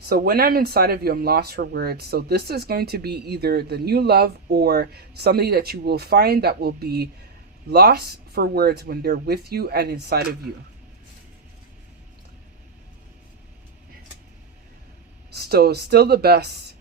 So when I'm inside of you, I'm lost for words. So this is going to be either the new love or somebody that you will find that will be lost for words when they're with you and inside of you. So still the best,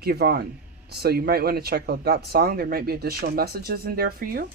give on. So you might want to check out that song. There might be additional messages in there for you.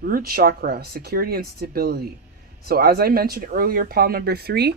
Root chakra, security and stability. So as I mentioned earlier, pile number 3,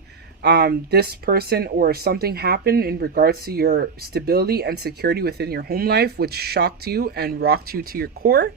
this person or something happened in regards to your stability and security within your home life, which shocked you and rocked you to your core,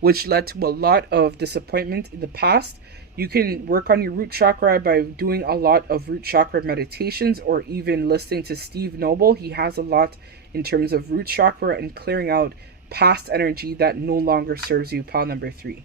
which led to a lot of disappointment in the past. You can work on your root chakra by doing a lot of root chakra meditations, or even listening to Steve Noble. He has a lot in terms of root chakra and clearing out past energy that no longer serves you, pile number 3.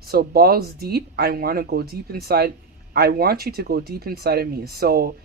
So balls deep, I want to go deep inside. I want you to go deep inside of me. So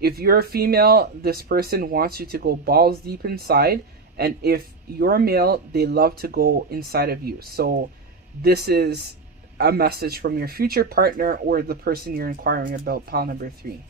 if you're a female, this person wants you to go balls deep inside. And if you're a male, they love to go inside of you. So this is a message from your future partner or the person you're inquiring about, pile number 3.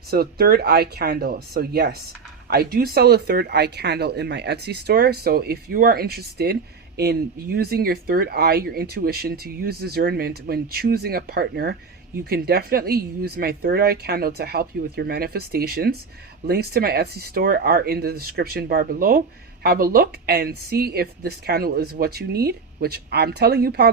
So third eye candle. So yes, I do sell a third eye candle in my Etsy store. So if you are interested in using your third eye, your intuition, to use discernment when choosing a partner, you can definitely use my third eye candle to help you with your manifestations. Links to my Etsy store are in the description bar below. Have a look and see if this candle is what you need, which I'm telling you, pile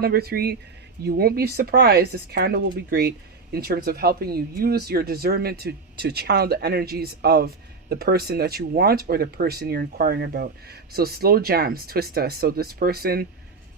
number 3, you won't be surprised. This candle will be great in terms of helping you use your discernment to channel the energies of the person that you want or the person you're inquiring about. So slow jams, twista. So this person,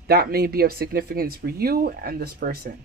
that may be of significance for you and this person.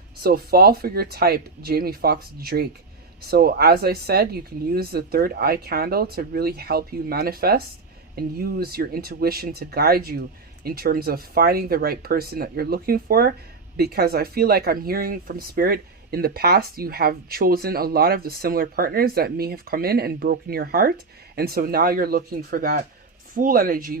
So fall figure type, Jamie Foxx Drake. So as I said, you can use the third eye candle to really help you manifest and use your intuition to guide you in terms of finding the right person that you're looking for, because I feel like I'm hearing from Spirit, in the past you have chosen a lot of the similar partners that may have come in and broken your heart, and so now you're looking for that full energy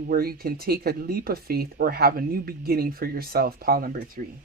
where you can take a leap of faith or have a new beginning for yourself, pile number 3.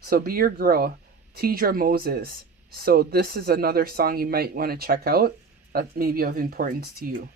So Be Your Girl, Tidra Moses. So this is another song you might want to check out that may be of importance to you.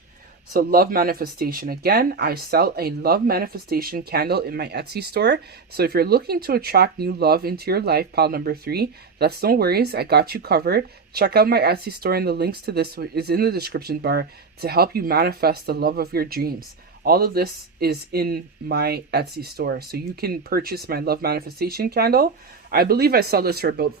So love manifestation. Again, I sell a love manifestation candle in my Etsy store. So if you're looking to attract new love into your life, pile number 3, that's no worries. I got you covered. Check out my Etsy store, and the links to this is in the description bar to help you manifest the love of your dreams. All of this is in my Etsy store. So you can purchase my love manifestation candle. I believe I sell this for about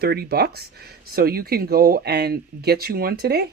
$30. So you can go and get you one today.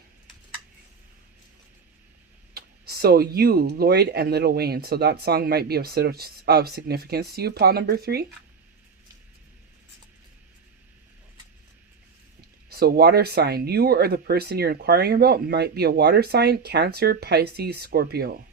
So You, Lloyd and Lil Wayne. So that song might be of significance to you, pile number 3. So water sign. You or the person you're inquiring about might be a water sign, Cancer, Pisces, Scorpio.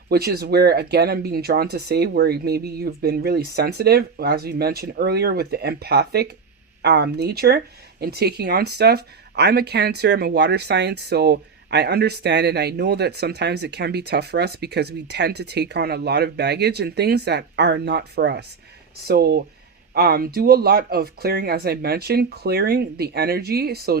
Which is where, again, I'm being drawn to say where maybe you've been really sensitive, as we mentioned earlier, with the empathic nature and taking on stuff. I'm a Cancer, I'm a water sign, so I understand and I know that sometimes it can be tough for us because we tend to take on a lot of baggage and things that are not for us. So do a lot of clearing, as I mentioned, clearing the energy. So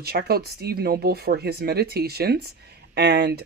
check out Steve Noble for his meditations, and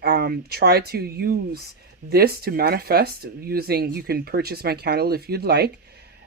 try to use this to manifest using, you can purchase my candle if you'd like,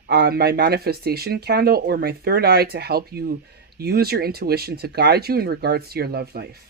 my manifestation candle or my third eye to help you use your intuition to guide you in regards to your love life.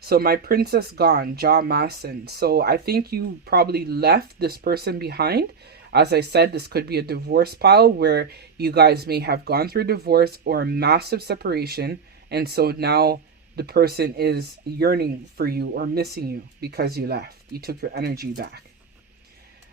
So my princess gone, Ja Mason. So I think you probably left this person behind. As I said, this could be a divorce pile where you guys may have gone through divorce or a massive separation. And so now the person is yearning for you or missing you because you left. You took your energy back.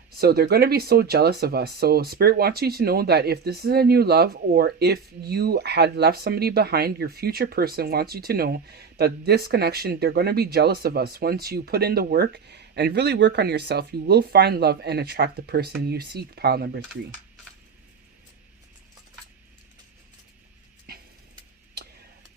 So they're going to be so jealous of us. So Spirit wants you to know that if this is a new love, or if you had left somebody behind, your future person wants you to know that this connection, they're going to be jealous of us. Once you put in the work and really work on yourself, you will find love and attract the person you seek, pile number 3.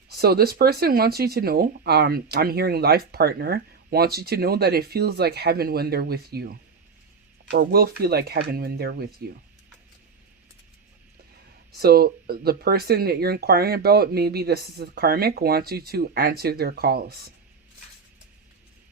So this person wants you to know, I'm hearing life partner, wants you to know that it feels like heaven when they're with you. Or will feel like heaven when they're with you. So the person that you're inquiring about, maybe this is a karmic, wants you to answer their calls.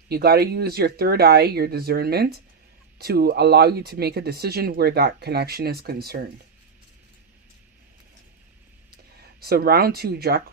You got to use your third eye, your discernment, to allow you to make a decision where that connection is concerned. So round 2, Jacques.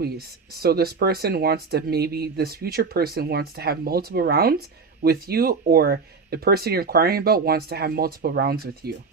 So this person wants to, maybe this future person wants to have multiple rounds with you, or the person you're inquiring about wants to have multiple rounds with you.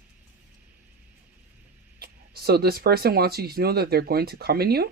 So this person wants you to know that they're going to come in you.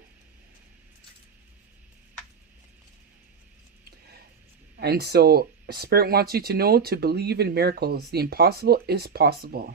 And so Spirit wants you to know to believe in miracles. The impossible is possible.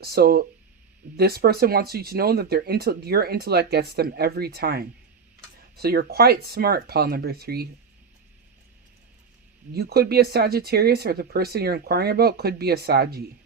So this person wants you to know that your intellect gets them every time. So you're quite smart, pile number 3. You could be a Sagittarius, or the person you're inquiring about could be a Saggy.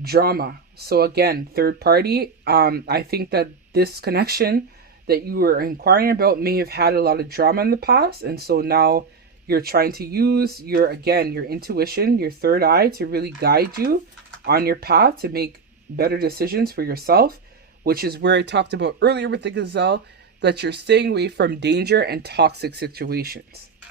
Drama. So again, third party. I think that this connection that you were inquiring about may have had a lot of drama in the past. And so now you're trying to use your intuition, your third eye, to really guide you on your path to make better decisions for yourself, which is where I talked about earlier with the gazelle, that you're staying away from danger and toxic situations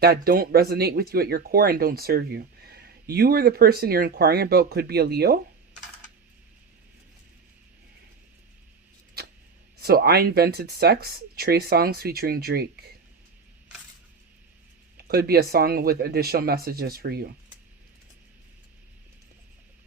that don't resonate with you at your core and don't serve you. You or the person you're inquiring about could be a Leo. So I Invented Sex, Trey Songz featuring Drake. Could be a song with additional messages for you.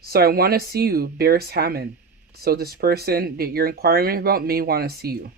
So I Want to See You, Beres Hammond. So this person that you're inquiring about may want to see you.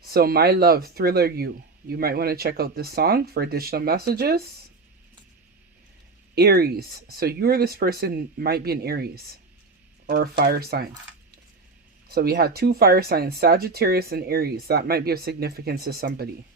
So My Love, Thriller You. You might want to check out this song for additional messages. Aries. So you or this person might be an Aries or a fire sign. So we had 2 fire signs, Sagittarius and Aries. That might be of significance to somebody.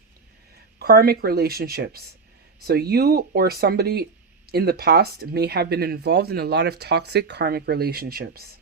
Karmic relationships. So you or somebody in the past may have been involved in a lot of toxic karmic relationships.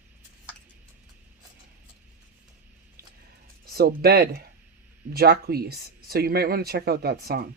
So Bed, Jacques. So you might want to check out that song.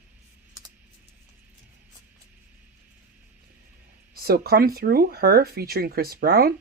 So Come Through, Her, featuring Chris Brown.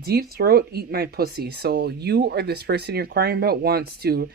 Deep Throat, Eat My Pussy. So you or this person you're inquiring about wants to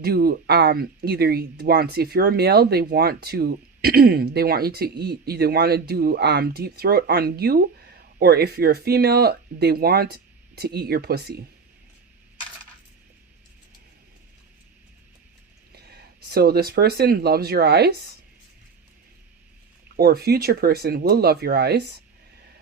do if you're a male, they want to they want you to eat, they want to do deep throat on you, or if you're a female, they want to eat your pussy. So this person loves your eyes, or a future person will love your eyes.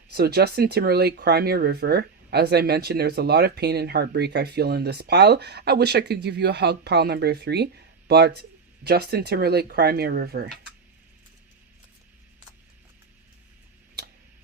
So Justin Timberlake, Cry Me a River. As I mentioned, there's a lot of pain and heartbreak I feel in this pile. I wish I could give you a hug, pile number 3, but Justin Timberlake, Cry Me a River.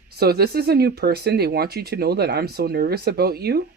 So if this is a new person, they want you to know that I'm so nervous about you.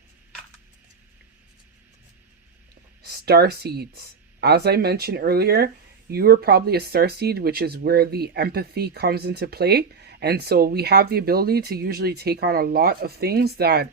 Starseeds. As I mentioned earlier, You are probably a starseed, which is where the empathy comes into play. And so we have the ability to usually take on a lot of things that,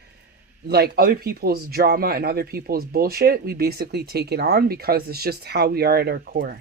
like other people's drama and other people's bullshit, we basically take it on because it's just how we are at our core.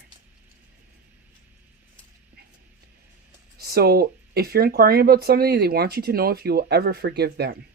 So if you're inquiring about somebody, they want you to know if you will ever forgive them.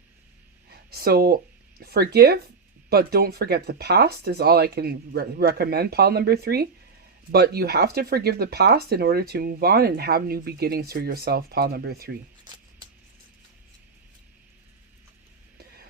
So forgive, but don't forget the past is all I can recommend, pile number 3. But you have to forgive the past in order to move on and have new beginnings for yourself, pile number 3.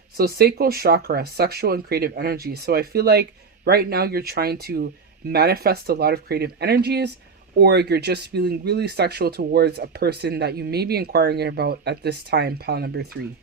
So sacral chakra, sexual and creative energy. So I feel like right now you're trying to manifest a lot of creative energies, or you're just feeling really sexual towards a person that you may be inquiring about at this time, pile number 3.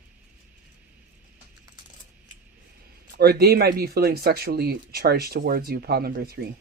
Or they might be feeling sexually charged towards you, pile number 3.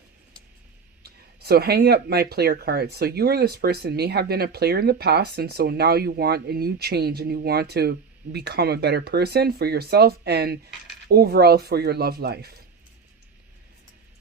So hanging up my player card. So you or this person may have been a player in the past, and so now you want a new change and you want to become a better person for yourself and overall for your love life.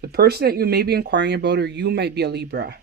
The person that you may be inquiring about, or you might be a Libra.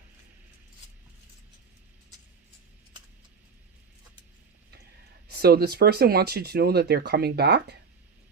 So this person wants you to know that they're coming back,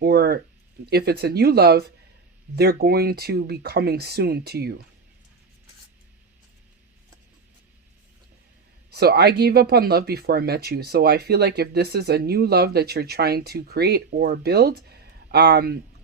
or if it's a new love, they're going to be coming soon to you. So I gave up on love before I met you. So I feel like if this is a new love that you're trying to create or build,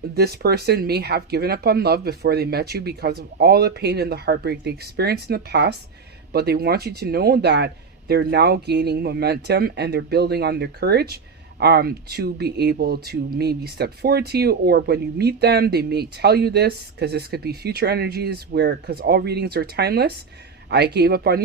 this person may have given up on love before they met you because of all the pain and the heartbreak they experienced in the past. But they want you to know that they're now gaining momentum and they're building on their courage to be able to maybe step forward to you, or when you meet them, they may tell you this, because this could be future energies where, because all readings are timeless. I gave up on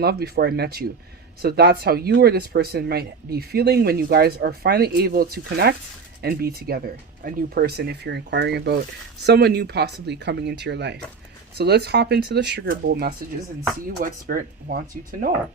love before I met you. So that's how you or this person might be feeling when you guys are finally able to connect and be together. A new person, if you're inquiring about someone new possibly coming into your life. So let's hop into the sugar bowl messages and see what Spirit wants you to know.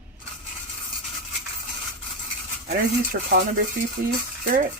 Energies for call number 3, please, Spirit.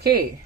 Okay,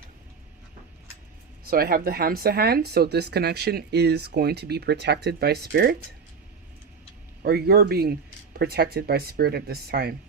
so I have the Hamsa hand. So this connection is going to be protected by Spirit, or you're being protected by Spirit at this time.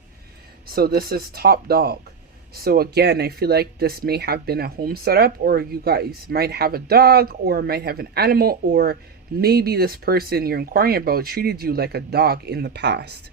So this is top dog. So again, I feel like this may have been a home setup, or you guys might have a dog, or might have an animal, or maybe this person you're inquiring about treated you like a dog in the past.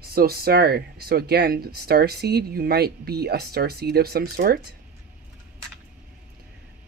So star. So again, starseed, you might be a starseed of some sort.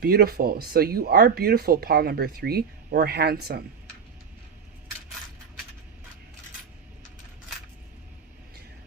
Beautiful. So you are beautiful, pile number 3, or handsome.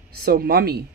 So mummy,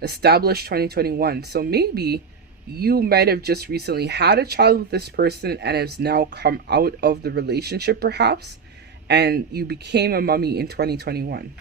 established 2021. So maybe you might have just recently had a child with this person and has now come out of the relationship perhaps, and you became a mummy in 2021.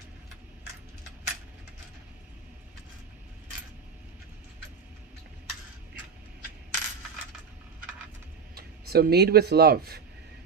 So made with love.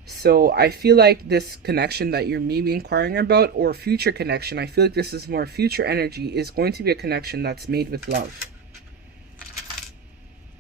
So I feel like this connection that you're maybe inquiring about, or future connection, I feel like this is more future energy, is going to be a connection that's made with love.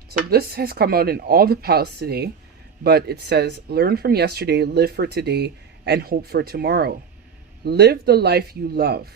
So this has come out in all the piles today, but it says, learn from yesterday, live for today, and hope for tomorrow. Live the life you love.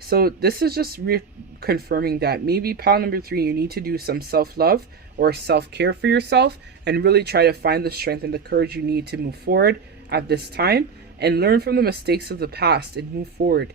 So this is just reconfirming that maybe pile number 3, you need to do some self-love or self-care for yourself and really try to find the strength and the courage you need to move forward at this time and learn from the mistakes of the past and move forward.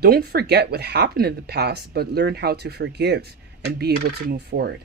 Don't forget what happened in the past, but learn how to forgive and be able to move forward.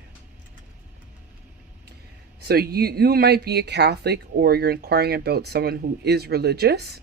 So you might be a Catholic, or you're inquiring about someone who is religious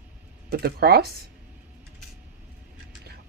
with the cross.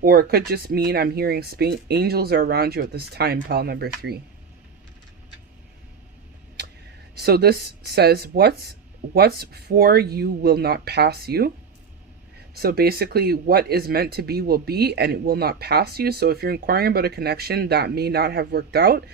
Or it could just mean I'm hearing angels are around you at this time, pile number 3. So this says, what's for you will not pass you. So basically, what is meant to be will be, and it will not pass you. So if you're inquiring about a connection that may not have worked out,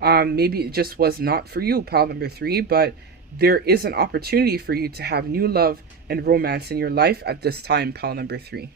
maybe it just was not for you, pile number 3, but there is an opportunity for you to have new love and romance in your life at this time, pile number 3.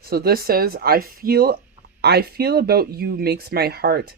So this says, I feel I feel about you makes my heart.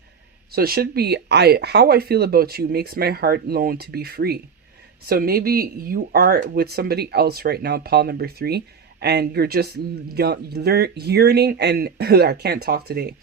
So it should be how I feel about you makes my heart long to be free. So maybe you are with somebody else right now, pile number 3, and you're just yearning and I can't talk today.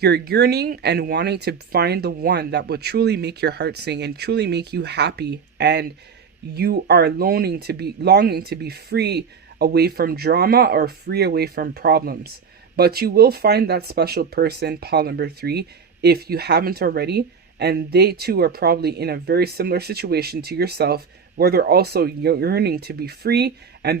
You're yearning and wanting to find the one that will truly make your heart sing and truly make you happy, and you are longing to be free away from drama or free away from problems. But you will find that special person, pile number 3, if you haven't already, and they too are probably in a very similar situation to yourself, where they're also yearning to be free and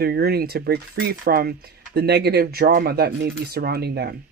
they're yearning to break free from the negative drama that may be surrounding them.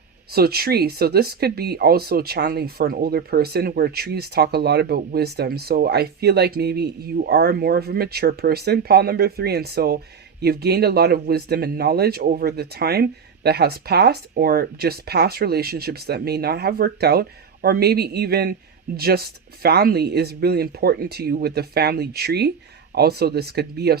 So tree, so this could be also channeling for an older person, where trees talk a lot about wisdom. So I feel like maybe you are more of a mature person, pile number 3, and so you've gained a lot of wisdom and knowledge over the time that has passed, or just past relationships that may not have worked out, or maybe even just family is really important to you with the family tree. Also, this could be of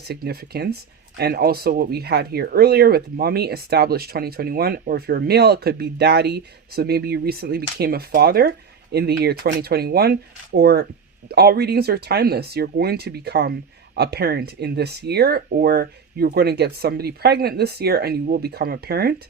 significance. And also what we had here earlier with mommy, established 2021, or if you're a male, it could be daddy. So maybe you recently became a father in the year 2021, or all readings are timeless. You're going to become a parent in this year, or you're going to get somebody pregnant this year and you will become a parent.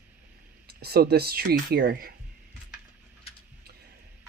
So this tree here.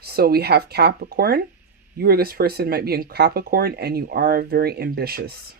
So we have Capricorn. You or this person might be in Capricorn and you are very ambitious.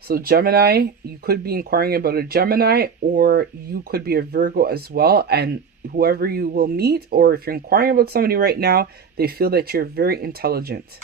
So Gemini, you could be inquiring about a Gemini, or you could be a Virgo as well. And whoever you will meet, or if you're inquiring about somebody right now, they feel that you're very intelligent.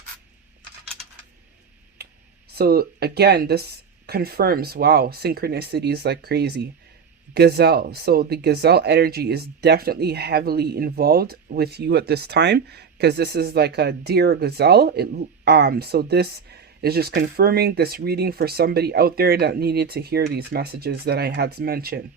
So again, this confirms, wow, synchronicities like crazy. Gazelle. So the gazelle energy is definitely heavily involved with you at this time, because this is like a deer gazelle. So this is just confirming this reading for somebody out there that needed to hear these messages that I had to mention.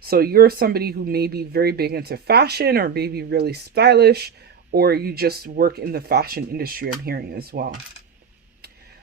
So you're somebody who may be very big into fashion, or maybe really stylish, or you just work in the fashion industry, I'm hearing as well.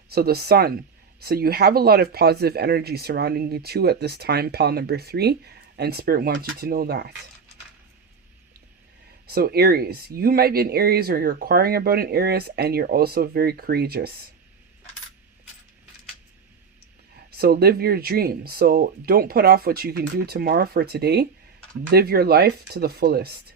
So the sun. So you have a lot of positive energy surrounding you too at this time, pile number 3, and Spirit wants you to know that. So Aries, you might be in Aries, or you're inquiring about an Aries, and you're also very courageous. So live your dream. So don't put off what you can do tomorrow for today. Live your life to the fullest.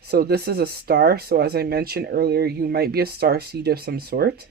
So this is a star. So as I mentioned earlier, you might be a star seed of some sort.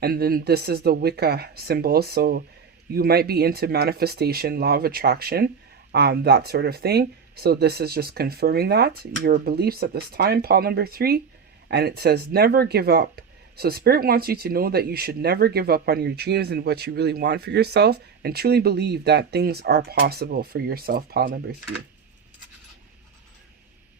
And then this is the Wicca symbol. So you might be into manifestation, law of attraction, that sort of thing. So this is just confirming that. Your beliefs at this time, pile number 3. And it says never give up. So Spirit wants you to know that you should never give up on your dreams and what you really want for yourself, and truly believe that things are possible for yourself, pile number 3.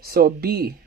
So B.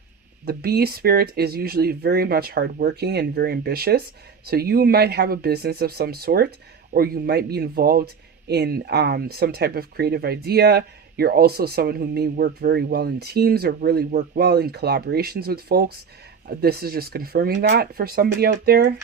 The B spirit is usually very much hardworking and very ambitious. So you might have a business of some sort, or you might be involved in some type of creative idea. You're also someone who may work very well in teams, or really work well in collaborations with folks. This is just confirming that for somebody out there.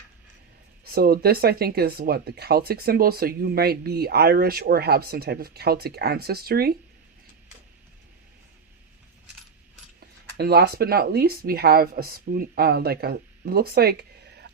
So this, I think, is what, the Celtic symbol. So you might be Irish or have some type of Celtic ancestry. And last but not least, we have a spoon, looks like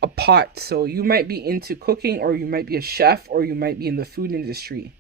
a pot. So you might be into cooking, or you might be a chef, or you might be in the food industry,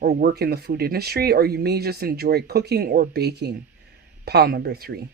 or work in the food industry, or you may just enjoy cooking or baking, pile number 3.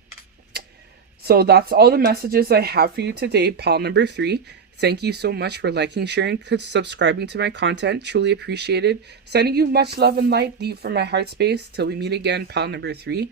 So that's all the messages I have for you today, pile number 3. Thank you so much for liking, sharing, subscribing to my content. Truly appreciated. Sending you much love and light deep from my heart space. Till we meet again, pile number 3.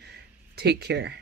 Take care.